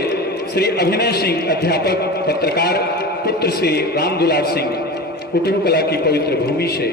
श्री अभिनय सिंह अध्यापक पत्रकार पुत्र श्री रामदुलार सिंह कुटुरु कला की पवित्र भूमि से,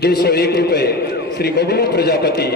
201 रुपए श्री बबलू प्रजापति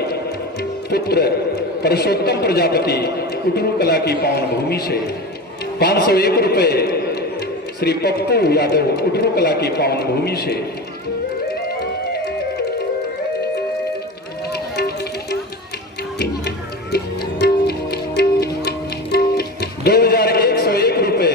पुत्र परशोत्तम प्रजापति कुटुरु कला की पावन भूमि से, 501 रुपए श्री पप्पू यादव कुटुरु कला की पावन भूमि से, 2101 रुपए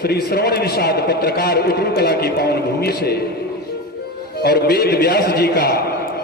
श्री श्रवण निषाद पत्रकार कुटुरु कला की पावन भूमि से और वेद व्यास जी का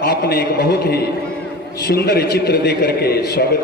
आपने एक बहुत ही सुंदर चित्र दे करके स्वागत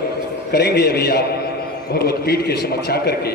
करेंगे। अभी आप भगवत पीठ के समक्ष आकर के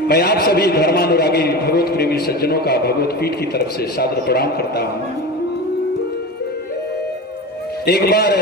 मैं आप सभी धर्मानुरागी भगवत प्रेमी सज्जनों का भगवत पीठ की तरफ से सादर प्रणाम करता हूं। एक बार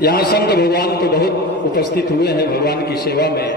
यहां संत भगवान तो बहुत उपस्थित हुए हैं भगवान की सेवा में।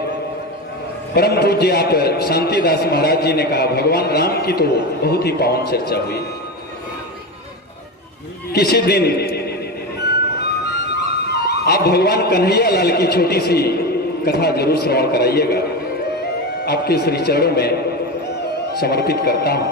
परम पूज्य आप शांतिदास महाराज जी ने कहा, भगवान राम की तो बहुत ही पावन चर्चा हुई, किसी दिन आप भगवान कन्हैया लाल की छोटी सी कथा जरूर श्रवण कराइएगा। आपके श्री चरणों में समर्पित करता हूं।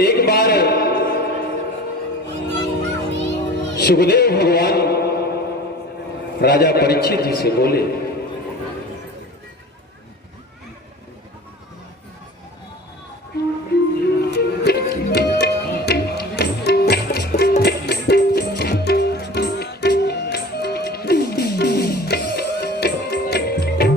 एक बार सुखदेव भगवान राजा परीक्षित जी से बोले,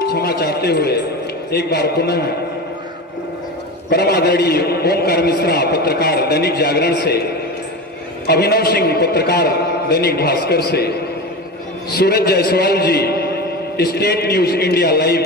क्षमा चाहते हुए एक बार पुनः परम आदरणीय ओमकार मिश्रा पत्रकार दैनिक जागरण से, अभिनव सिंह पत्रकार दैनिक भास्कर से, सूरज जायसवाल जी स्टेट न्यूज इंडिया लाइव,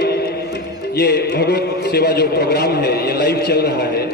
ये भगवत सेवा जो प्रोग्राम है ये लाइव चल रहा है।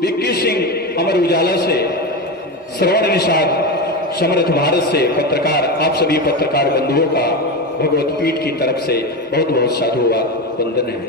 विक्की सिंह अमर उजाला से, श्रवण निषाद समर्थ भारत से पत्रकार, आप सभी पत्रकार बंधुओं का भगवत पीठ की तरफ से बहुत बहुत साधुवाद वंदन है।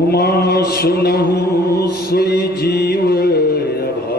उमा सुनहु सोई जीव अभागे,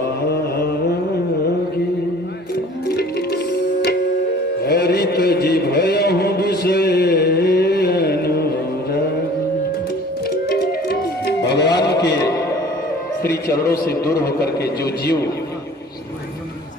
हरित जी भयहु विषय अनुरागी। भगवान के श्री चरणों से दूर होकर के जो जीव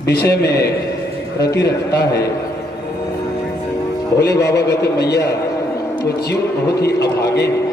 विषय में रति रखता है, भोले बाबा कहते मैया वो जीव बहुत ही अभागे हैं।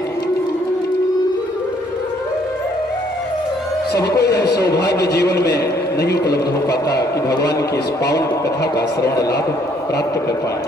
सबको यह सौभाग्य जीवन में नहीं उपलब्ध हो पाता कि भगवान की इस पावन कथा का श्रवण लाभ प्राप्त कर पाए।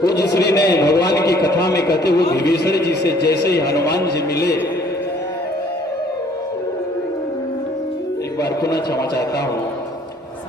पूज्य श्री ने भगवान की कथा में कहते हुए विभीषण जी से जैसे ही हनुमान जी मिले, एक बार पुनः क्षमा चाहता हूं,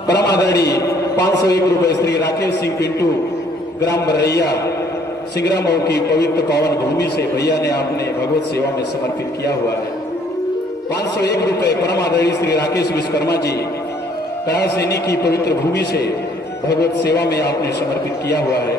परम आदरणीय 501 रुपए श्री राकेश सिंह पिंटू, ग्राम बरैया, सिंगरा मऊ की पवित्र पावन भूमि से भैया ने आपने भगवत सेवा में समर्पित किया हुआ है। 501 रुपए परम आदरणीय श्री राकेश विश्वकर्मा जी, करासैनी की पवित्र भूमि से भगवत सेवा में आपने समर्पित किया हुआ है।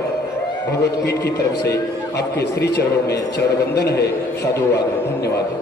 भगवत पीठ की तरफ से आपके श्री चरणों में चरण वंदन है, साधुवाद है, धन्यवाद है।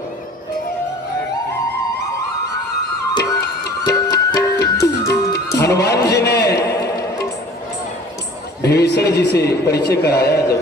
हनुमान जी ने विभीषण जी से परिचय कराया जब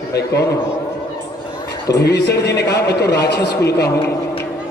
कि मैं कौन हूं, तो विभीषण जी ने कहा मैं तो राक्षस कुल का हूं,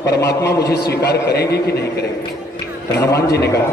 परमात्मा मुझे स्वीकार करेंगे कि नहीं करेंगे। तो हनुमान जी ने कहा,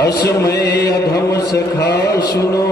असमय अधम सखा सुनो,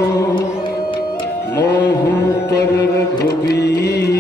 मोह पर रघुबीर,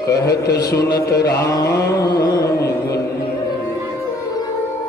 कहत सुनत राम गुण,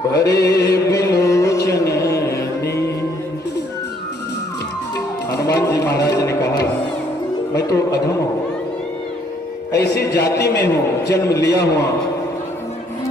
भरे बिलोचन नीर। हनुमान जी महाराज ने कहा मैं तो अधम हूं, ऐसी जाति में हूं, जन्म लिया हुआ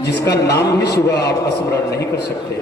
जिसका नाम भी सुबह आप स्मरण नहीं कर सकते।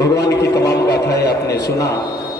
भगवान की तमाम गाथाएं आपने सुना,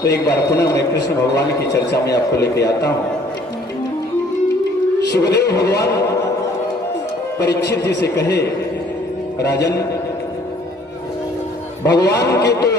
तो एक बार पुनः मैं कृष्ण भगवान की चर्चा में आपको लेके आता हूं। सुखदेव भगवान परीक्षित जी से कहे, राजन भगवान के तो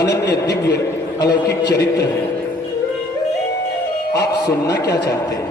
अनन्य दिव्य अलौकिक चरित्र हैं, आप सुनना क्या चाहते हैं।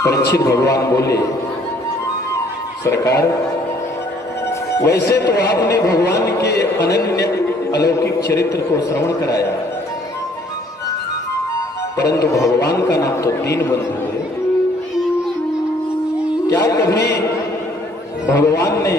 परीक्षित भगवान बोले, सरकार वैसे तो आपने भगवान के अनन्य अलौकिक चरित्र को श्रवण कराया, परंतु भगवान का नाम तो दीनबंधु है। क्या कभी भगवान ने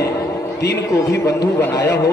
दीन को भी बंधु बनाया हो?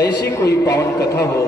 ऐसी कोई पावन कथा हो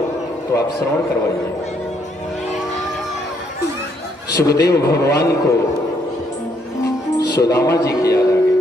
तो आप श्रवण करवाइए। सुखदेव भगवान को सुदामा जी की याद आ गई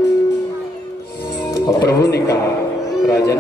और प्रभु ने कहा, राजन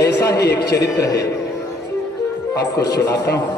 ऐसा ही एक चरित्र है, आपको सुनाता हूं।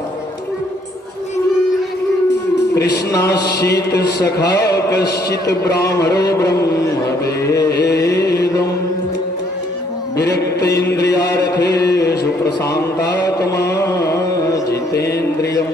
कृष्णाशीत सखा कश्चित ब्राह्मणो ब्रह्मवेदम, विरक्त इंद्रियार्थेषु प्रशांतात्मा जितेन्द्रियम।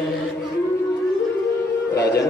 राजन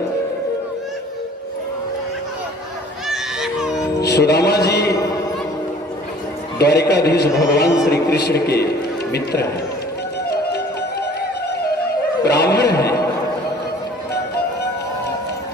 सुदामा जी द्वारिकाधीश भगवान श्री कृष्ण के मित्र हैं, ब्राह्मण हैं,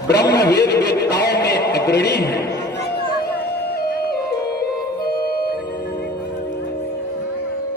ब्रह्म वेद वेदताओं में अग्रणी हैं।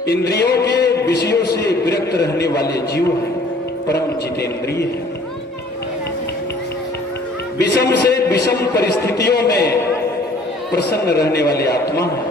इंद्रियों के विषयों से विरक्त रहने वाले जीव हैं, परम जितेंद्रिय हैं। विषम से विषम परिस्थितियों में प्रसन्न रहने वाली आत्मा है।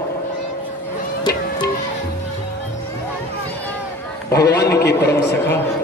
भगवान की परम सखा है।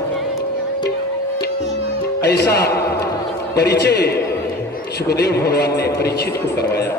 ऐसा परिचय सुखदेव भगवान ने परीक्षित को करवाया।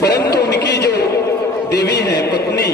परंतु उनकी जो देवी है पत्नी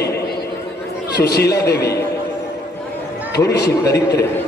सुशीला देवी थोड़ी सी दरिद्र है।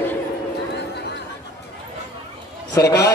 सरकार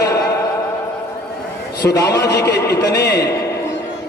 सुदामा जी के इतने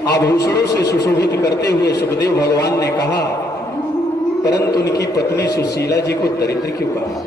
आभूषणों से सुशोभित करते हुए सुखदेव भगवान ने कहा, परंतु उनकी पत्नी सुशीला जी को दरिद्र क्यों कहा?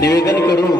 निवेदन करूं,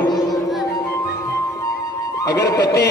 अगर पति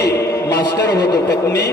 मास्टर हो तो पत्नी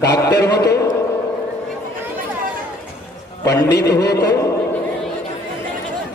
डॉक्टर हो तो, पंडित हो तो,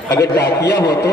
अगर डाकिया हो तो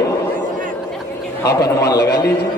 आप अनुमान लगा लीजिए।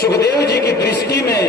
सुखदेव जी की दृष्टि में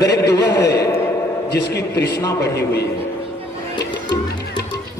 दरिद्र वह है जिसकी तृष्णा बढ़ी हुई है,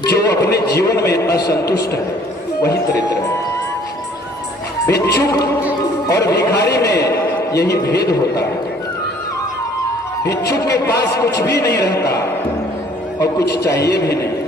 जो अपने जीवन में असंतुष्ट है, वही दरिद्र है। भिक्षुक और भिखारी में यही भेद होता है। भिक्षुक के पास कुछ भी नहीं रहता और कुछ चाहिए भी नहीं।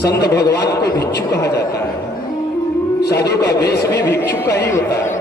संत भगवान को भिक्षु कहा जाता है। साधु का वेश भी भिक्षु का ही होता है।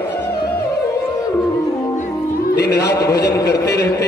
दिन रात भजन करते रहते,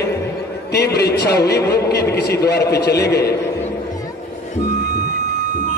तीव्र इच्छा हुई भूख की, किसी द्वार पे चले गए,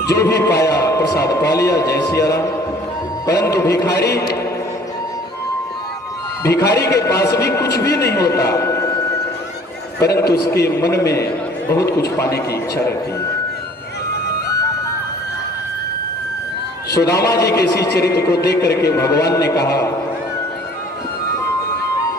जो भी पाया प्रसाद पा लिया, जय सिया राम। परंतु भिखारी के पास भी कुछ भी नहीं होता, परंतु उसके मन में बहुत कुछ पाने की इच्छा रहती है। सुदामा जी के इसी चरित्र को देख करके भगवान ने कहा,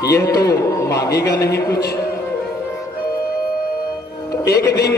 यह तो मांगेगा नहीं कुछ। तो एक दिन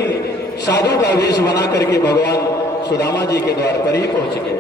साधु का वेश बना करके भगवान सुदामा जी के द्वार पर ही पहुंच गए।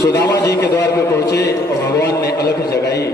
सुदामा जी के द्वार पर पहुंचे और भगवान ने अलख जगाई,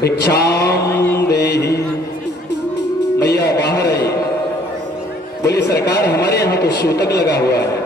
भिक्षाम देहि। मैया बाहर आई, बोली सरकार हमारे यहां तो सूतक लगा हुआ है,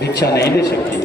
भिक्षा नहीं दे सकती।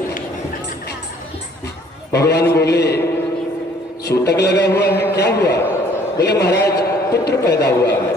भगवान बोले सूतक लगा हुआ है, क्या हुआ? बोले महाराज पुत्र पैदा हुआ है।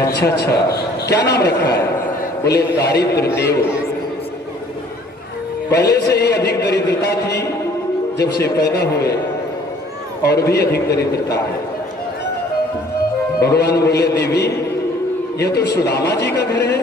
अच्छा अच्छा, क्या नाम रखा है? बोले दारिद्र देव। पहले से ही अधिक दरिद्रता थी, जब से पैदा हुए और भी अधिक दरिद्रता है। भगवान बोले देवी यह तो सुदामा जी का घर है।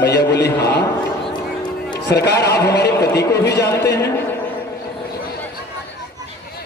मैया बोली हाँ सरकार, आप हमारे पति को भी जानते हैं?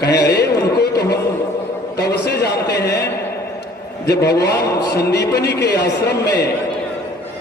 कहें अरे उनको तो हम तब से जानते हैं जब भगवान संदीपनी के आश्रम में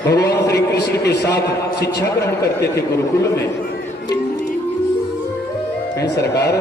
भगवान श्री कृष्ण के साथ शिक्षा ग्रहण करते थे गुरुकुल में। कहें सरकार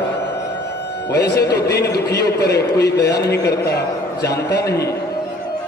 वैसे तो दीन दुखियों पर कोई दया नहीं करता, जानता नहीं,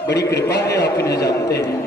बड़ी कृपा है आप इन्हें जानते हैं।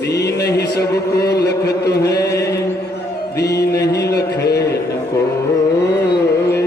दीन ही सबको लखत है, दीन ही लखे न कोय,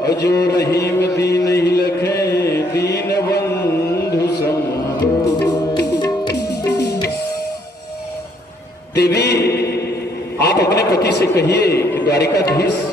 और जो रहीम दीन ही लखे, दीन बंधु सम। देवी आप अपने पति से कहिए कि द्वारिकाधीश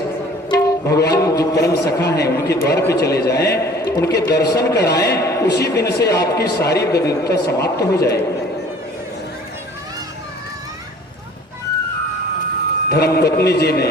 भगवान जो परम सखा हैं उनके द्वार पे चले जाएं, उनके दर्शन कराएं, उसी दिन से आपकी सारी दरिद्रता समाप्त हो जाएगी। धर्मपत्नी जी ने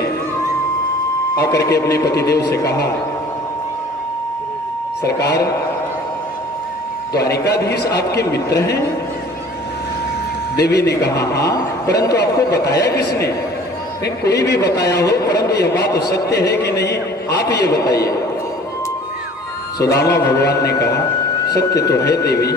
आकर के अपने पतिदेव से कहा, सरकार द्वारिकाधीश आपके मित्र हैं? देवी ने कहा हाँ, परंतु आपको बताया किसने? कोई भी बताया हो, परंतु यह बात सत्य है कि नहीं आप ये बताइए। सुदामा भगवान ने कहा सत्य तो है देवी,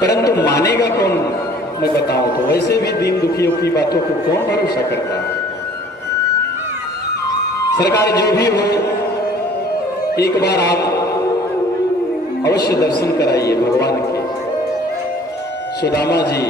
परंतु मानेगा कौन मैं बताऊं तो? वैसे भी दीन दुखियों की बातों को कौन भरोसा करता है? सरकार जो भी हो, एक बार आप अवश्य दर्शन कराइए भगवान के। सुदामा जी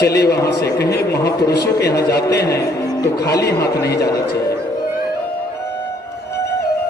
चले वहां से, कहीं महापुरुषों के यहां जाते हैं तो खाली हाथ नहीं जाना चाहिए।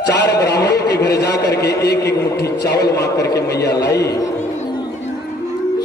4 ब्राह्मणों के घर जाकर के एक एक मुट्ठी चावल मांग करके मैया लाई,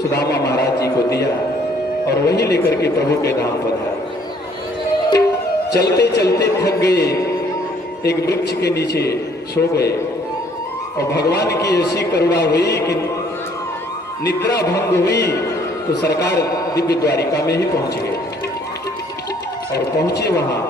सुदामा महाराज जी को दिया और वही लेकर के प्रभु के धाम पधारे। चलते चलते थक गए, एक वृक्ष के नीचे सो गए और भगवान की ऐसी करुणा हुई कि निद्रा भंग हुई तो सरकार दिव्य द्वारिका में ही पहुंच गए। और पहुंचे वहां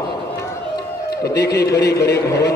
तो देखे बड़े बड़े भवन।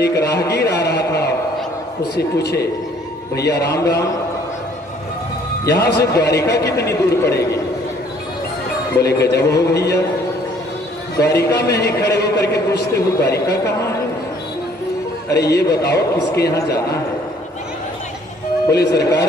एक राहगीर आ रहा था, उससे पूछे, भैया राम राम, यहां से द्वारिका कितनी दूर पड़ेगी? बोले गजब हो भैया, द्वारिका में ही खड़े होकर के पूछते हो द्वारिका कहाँ है? अरे ये बताओ किसके यहां जाना है? बोले सरकार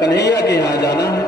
कन्हैया के यहां जाना है।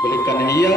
बोले कन्हैया?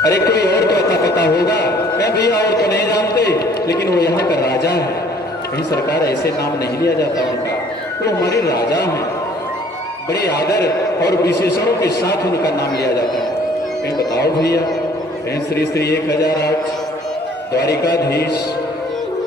अरे कोई और तो पता होगा। मैं भैया और तो नहीं जानते, लेकिन वो यहाँ का राजा है। कहीं सरकार ऐसे नाम नहीं लिया जाता उनका, वो हमारे राजा हैं, बड़े आदर और विशेषणों के साथ उनका नाम लिया जाता है। कहीं बताओ भैया। कहीं श्री श्री 1008 द्वारिकाधीश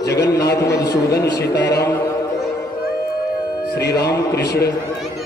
जगन्नाथ मधुसूदन सीताराम श्री राम कृष्ण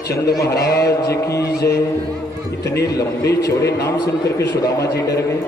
चंद्र महाराज की जय। इतने लंबे चौड़े नाम सुनकर के सुदामा जी डर गए।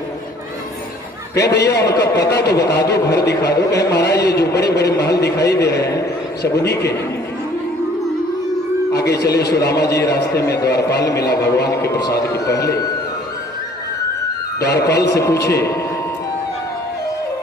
कहे भैया उनका पता तो बता दो, घर दिखा दो। कहे महाराज ये जो बड़े बड़े महल दिखाई दे रहे हैं सब उन्हीं के। आगे चले सुदामा जी, रास्ते में द्वारपाल मिला भगवान के प्रसाद के पहले। द्वारपाल से पूछे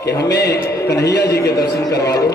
कि हमें कन्हैया जी के दर्शन करवा दो।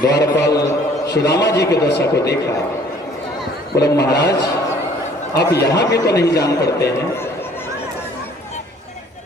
द्वारपाल सुदामा जी के दशा को देखा, बोला महाराज आप यहां के तो नहीं जान पड़ते हैं।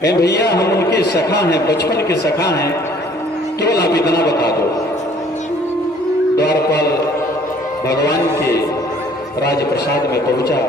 कहे भैया हम उनके सखा हैं, बचपन के सखा हैं, केवल आप इतना बता दो। द्वारपाल भगवान के राज प्रसाद में पहुंचा।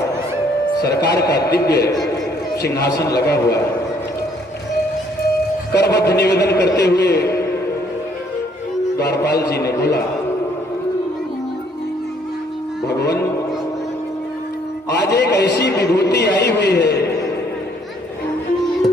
सरकार का दिव्य सिंहासन लगा हुआ है। करबद्ध निवेदन करते हुए द्वारपाल जी ने बोला, भगवान आज एक ऐसी विभूति आई हुई है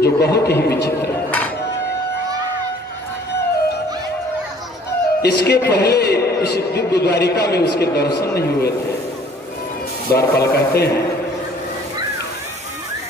जो बहुत ही विचित्र है। इसके पहले इस दिव्य द्वारिका में उसके दर्शन नहीं हुए थे। द्वारपाल कहते हैं,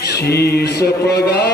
शीश पगा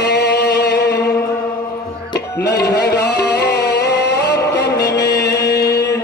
न झगा तन में,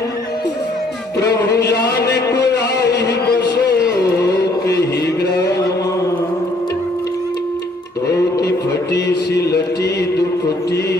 प्रभु जाने कुराई बसो ही ग्राम। धोती फटी सी लटी दुपटी,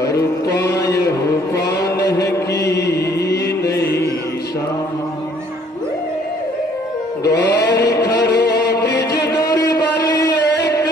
अरु पाय हो पान है की नई शाम। द्वार खरो ब्रिज दुर्बल एक,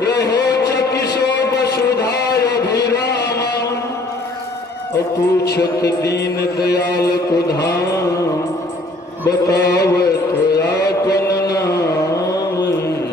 रहो चकिसो वसुधाय अभिरामा। पूछत दीन दयाल को धाम, बतावत आपन नाम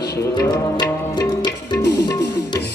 सुदामा।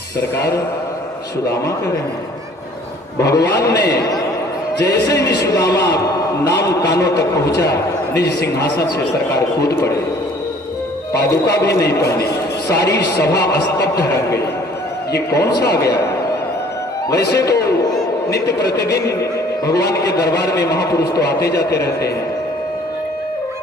सरकार सुदामा कह रहे हैं। भगवान ने जैसे ही सुदामा नाम कानों तक पहुंचा, निज सिंहासन से सरकार कूद पड़े। पादुका भी नहीं पहनी, सारी सभा स्तब्ध रह गई। ये कौन सा आ गया? वैसे तो नित्य प्रतिदिन भगवान के दरबार में महापुरुष तो आते जाते रहते हैं,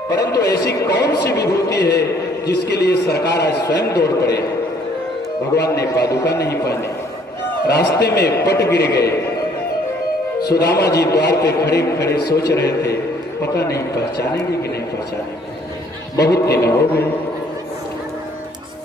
परंतु ऐसी कौन सी विभूति है जिसके लिए सरकार आज स्वयं दौड़ पड़े? भगवान ने पादुका नहीं पहने, रास्ते में पट गिर गए। सुदामा जी द्वार पे खड़े खड़े सोच रहे थे, पता नहीं पहचानेंगे कि नहीं पहचानेंगे। बहुत दिन हो गए।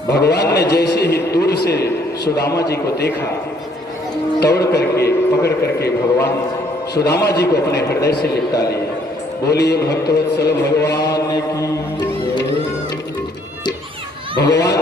भगवान ने जैसे ही दूर से सुदामा जी को देखा, तोड़ करके पकड़ करके भगवान सुदामा जी को अपने हृदय से लिपटा लिया। बोलिए भक्तवत्सल भगवान की। भगवान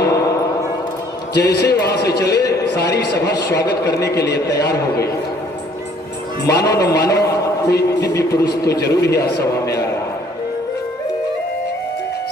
जैसे वहां से चले, सारी सभा स्वागत करने के लिए तैयार हो गई। मानो न मानो कोई दिव्य पुरुष तो जरूर ही आज सभा में आ रहा है।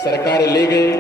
सरकार ले गए,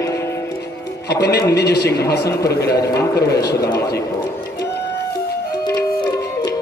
अपने निज सिंहासन पर विराजमान करवाए सुदामा जी को।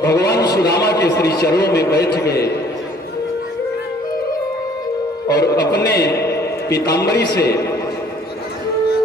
भगवान सुदामा के श्री चरणों में बैठ गए और अपने पीतांबरी से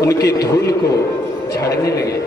उनके धूल को झाड़ने लगे।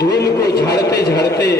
धूल को झाड़ते झाड़ते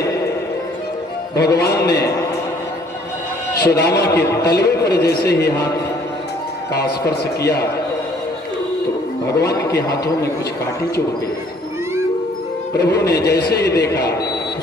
भगवान ने सुदामा के तलवे पर जैसे ही हाथ का स्पर्श किया तो भगवान के हाथों में कुछ कांटे चुभ गए। प्रभु ने जैसे ही देखा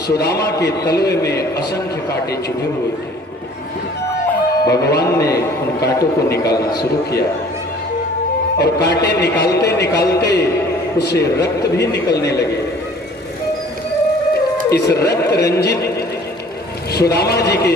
सुदामा के तलवे में असंख्य कांटे चुभे हुए थे। भगवान ने उन कांटों को निकालना शुरू किया और कांटे निकालते निकालते उससे रक्त भी निकलने लगे। इस रक्त रंजित सुदामा जी के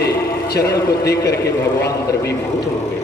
चरण को देख करके भगवान द्रवीभूत हो गए।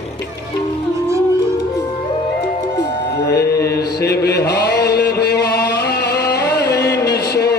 जैसे बेहाल बेवाइन सो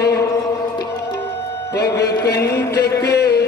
पग कंटक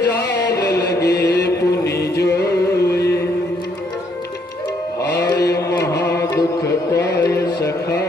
जाल लगे पुनि जोए, आय महादुख पाय सखा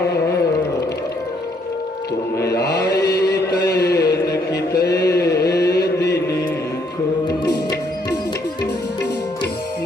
तुम आए तय न कितय दिन को।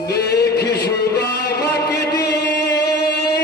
देख सुदामा की दीन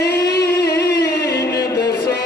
दशा,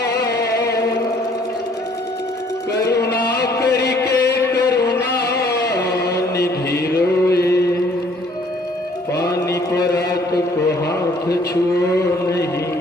करुणा करके करुणा निधि रोए, पानी परात को हाथ छुओ नहीं,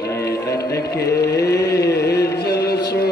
नैनन के जल सो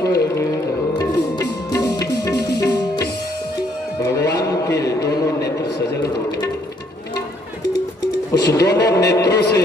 पर धो। भगवान के दोनों नेत्र सजल हो गए। उस दोनों नेत्रों से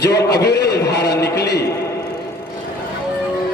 जो अविरल धारा निकली,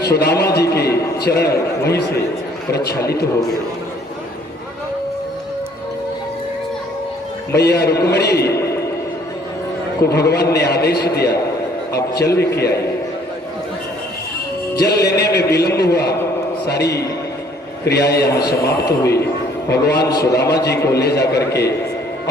सुदामा जी के चरण वहीं से प्रक्षालित हो गए। मैया रुक्मिणी को भगवान ने आदेश दिया, आप जल लेके आइए। जल लेने में विलंब हुआ, सारी क्रियाएं यहां समाप्त हुई। भगवान सुदामा जी को ले जाकर के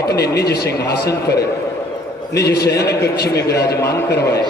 अपने निज सिंहासन पर निज शयन कक्ष में विराजमान करवाए।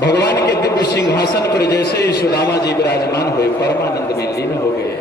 भगवान के दिव्य सिंहासन पर जैसे ही सुदामा जी विराजमान हुए, परमानंद में लीन हो गए।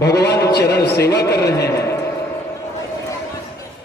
भगवान चरण सेवा कर रहे हैं।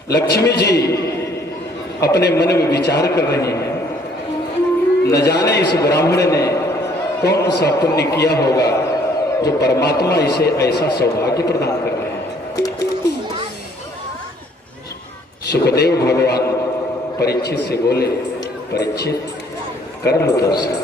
लक्ष्मी जी अपने मन में विचार कर रही हैं, न जाने इस ब्राह्मण ने कौन सा पुण्य किया होगा जो परमात्मा इसे ऐसा सौभाग्य प्रदान कर रहे हैं। सुखदेव भगवान परीक्षित से बोले, परीक्षित कर लो दर्शन।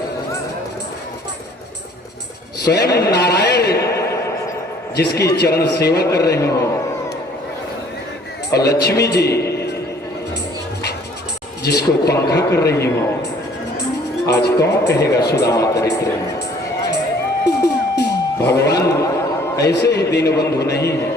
स्वयं नारायण जिसकी चरण सेवा कर रहे हो और लक्ष्मी जी जिसको पंखा कर रही हो, आज कौन कहेगा सुदामा दरिद्र है। भगवान ऐसे ही दीनबंधु नहीं है।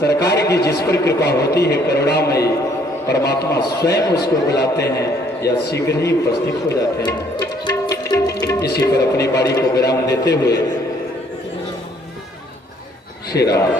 सरकार की जिस पर कृपा होती है करुणामयी, परमात्मा स्वयं उसको बुलाते हैं या शीघ्र ही उपस्थित हो जाते हैं। इसी पर अपनी बाड़ी को विराम देते हुए श्री राम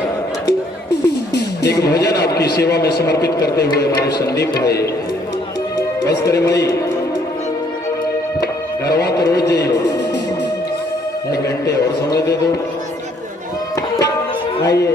एक भजन आपकी सेवा में समर्पित करते हुए हमारे संदीप भाई, बस करे भाई, घरवा तो रोज जाइए, 1 घंटे और समय दे दो। आइए,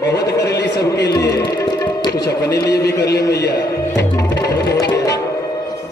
बहुत कर ली सबके लिए, कुछ अपने लिए भी कर ले भैया, बहुत हो गया,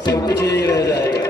सब कुछ यही रह जाएगा।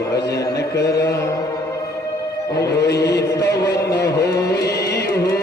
भजन करा होई तब न होई हो,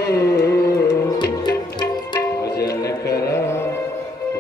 भजन करा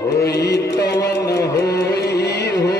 होई तब न होई हो,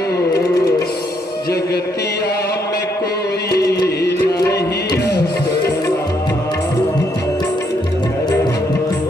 जगतिया में कोई नहीं असना।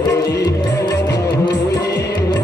होई तब न होई हो,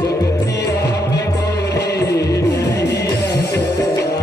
जगतिया में कोई नहीं असना।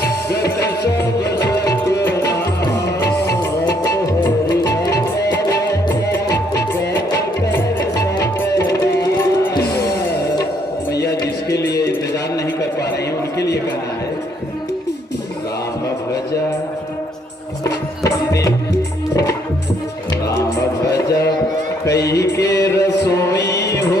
कई के रसोई हो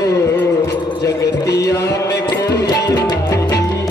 जगतिया में कोई नहीं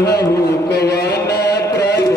कहूँ कवन प्रभु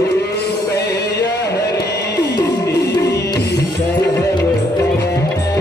कय हरि कहव कवन प्रभु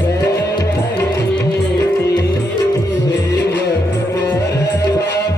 कय हरि सेवक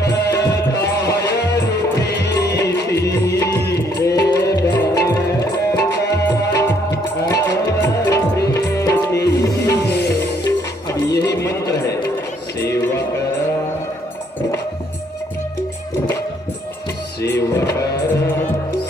परम तायर प्रीति अब यही मंत्र है सेवा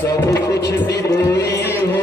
सब कुछ निभोई हो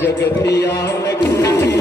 जगतिया में कोई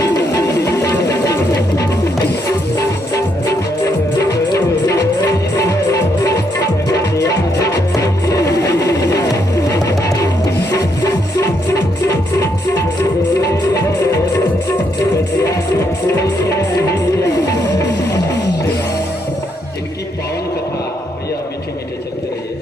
जिनकी पावन कथा भैया मीठे मीठे चलते रहिए।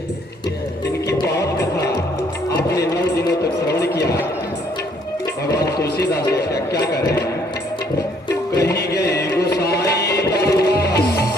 जिनकी पावन कथा आपने 9 दिनों तक श्रवण किया, भगवान तुलसीदास क्या कर रहे हैं? कहीं गए गोसाई बाबा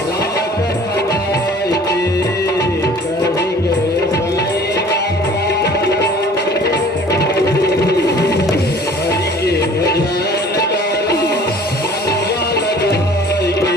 राम कथा गाय के, कहीं गए गोसाई बाबा हरि के भजन करा अनुवा लगाई के,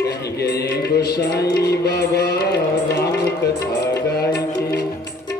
हरि के गोसाई बाबा राम कथा गाय के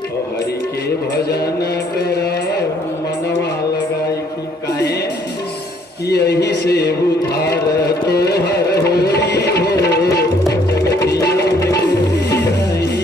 और हरि के भजन करा मनवा लगाई की काहे कि यही से उधार तो हर होई हो जगतिया में कोई नहीं।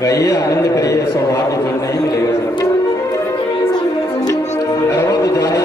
गाइए, आनंद करिए, सौभाग्य जो नहीं मिलेगा सबको। तो जाना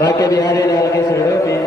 बाकी बिहारी लाल के शरणों में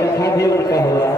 कथा भी उनका हुआ।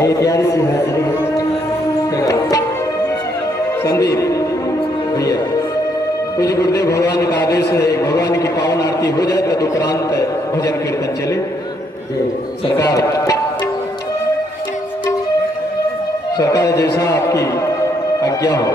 आइए प्यारी सी हाजिरी संदीप भैया, कुछ गुरुदेव भगवान का आदेश है, भगवान की पावन आरती हो जाए तो उपरांत भजन कीर्तन चले। सरकार जैसा आपकी आज्ञा हो।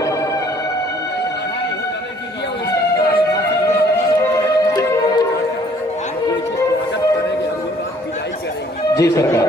जी सरकार।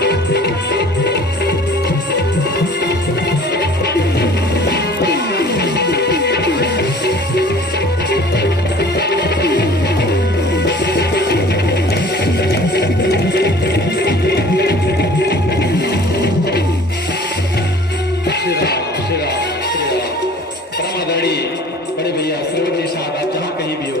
प्रिय श्रवण जी साहब, आप जहाँ कहीं भी हो,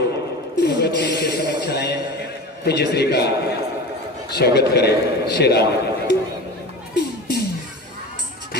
भगवत के समक्ष आए, पूज्य श्री का स्वागत करें। श्री राम।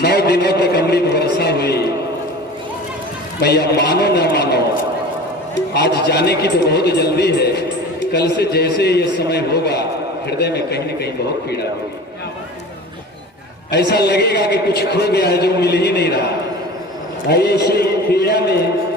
9 दिनों तक अमृत वर्षा हुई, भैया मानो न मानो, आज जाने की तो बहुत जल्दी है, कल से जैसे ये समय होगा हृदय में कहीं न कहीं बहुत पीड़ा होगी। ऐसा लगेगा कि कुछ खो गया है जो मिल ही नहीं रहा। आइए इसी पीड़ा में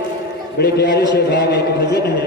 बड़े प्यारे से भाव एक भजन है।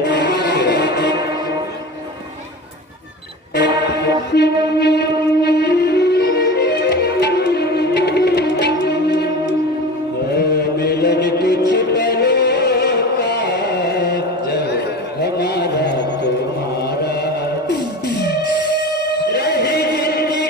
मिलन कुछ पलों का हमारा तुम्हारा रही जिंदगी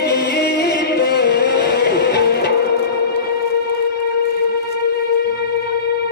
तो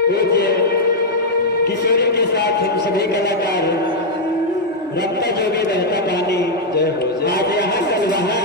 पूज्य किशोरी के साथ हम सभी कलाकार रमता जोगे बहता पानी जय हो जय। आज यहाँ कल वहाँ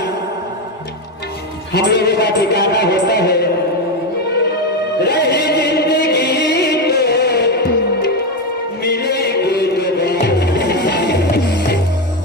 हम लोगों का ठिकाना होता है। रही जिंदगी तो मिलेगी दोबारा,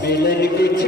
मिलन कुछ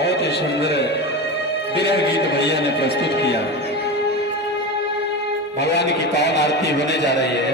बहुत ही सुंदर विरह गीत भैया ने प्रस्तुत किया। भगवान की पावन आरती होने जा रही है।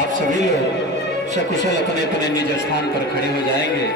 आप सभी लोग सकुशल अपने अपने निज स्थान पर खड़े हो जाएंगे।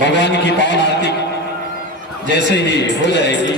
भगवान की पावन आरती जैसे ही हो जाएगी,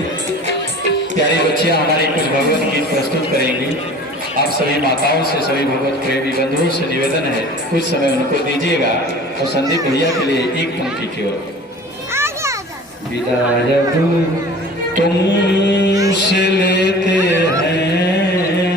प्यारी बच्चियां हमारी कुछ भगवत गीत प्रस्तुत करेंगी। आप सभी माताओं से, सभी भगवत प्रेमी बंधुओं से निवेदन है, कुछ समय उनको दीजिएगा और संदीप भैया के लिए एक पंक्ति की ओर। विदाई तुमसे लेते हैं,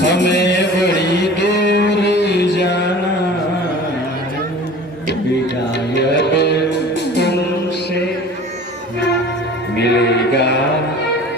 हमें बड़ी दूर जाना। विदाई तुमसे मिलेगा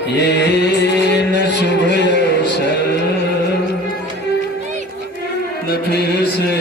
ये न शुभ अवसर, न फिर से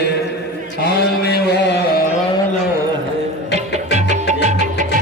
आने वाला है।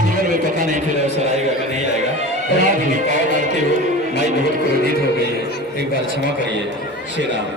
जीवन में पता नहीं फिर अवसर आएगा कि नहीं आएगा। और आप भी पावन आरती हो, माई बहुत क्रोधित हो गई है, एक बार क्षमा करिए। श्री राम।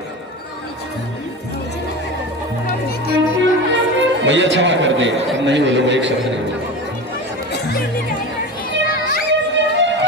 भैया क्षमा कर दे, हम नहीं बोलोगे एक शब्द नहीं।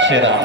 श्री राम।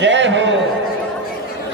जय हो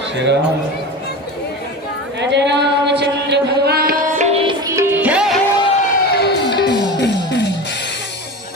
श्री राम। राजा रामचंद्र भगवान की जय।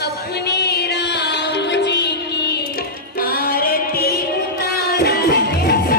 अपने राम जी की आरती उतारा है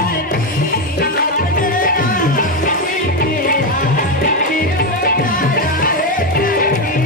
सखी, अपने राम जी की आरती उतारा है सखी,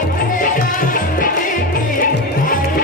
अपने राम जी की आरती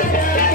उतारा है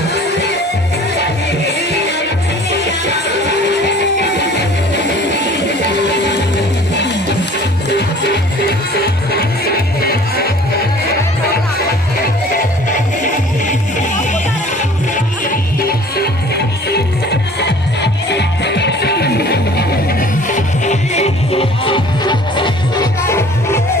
Thank you.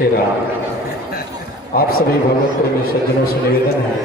श्री राम। आप सभी भगवत प्रेमी सज्जनों से निवेदन है,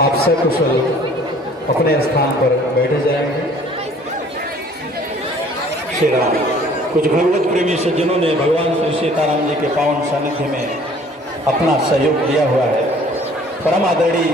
आप सकुशल अपने स्थान पर बैठे जाएंगे। श्री राम। कुछ भगवत प्रेमी सज्जनों ने भगवान श्री सीताराम जी के पावन सानिध्य में अपना सहयोग दिया हुआ है। परम आदरणीय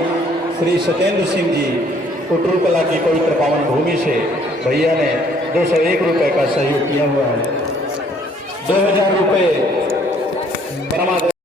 श्री सत्येंद्र सिंह जी उटरू कला की पवित्र पावन भूमि से भैया ने 201 रुपये का सहयोग किया हुआ है। 2000 रुपये परम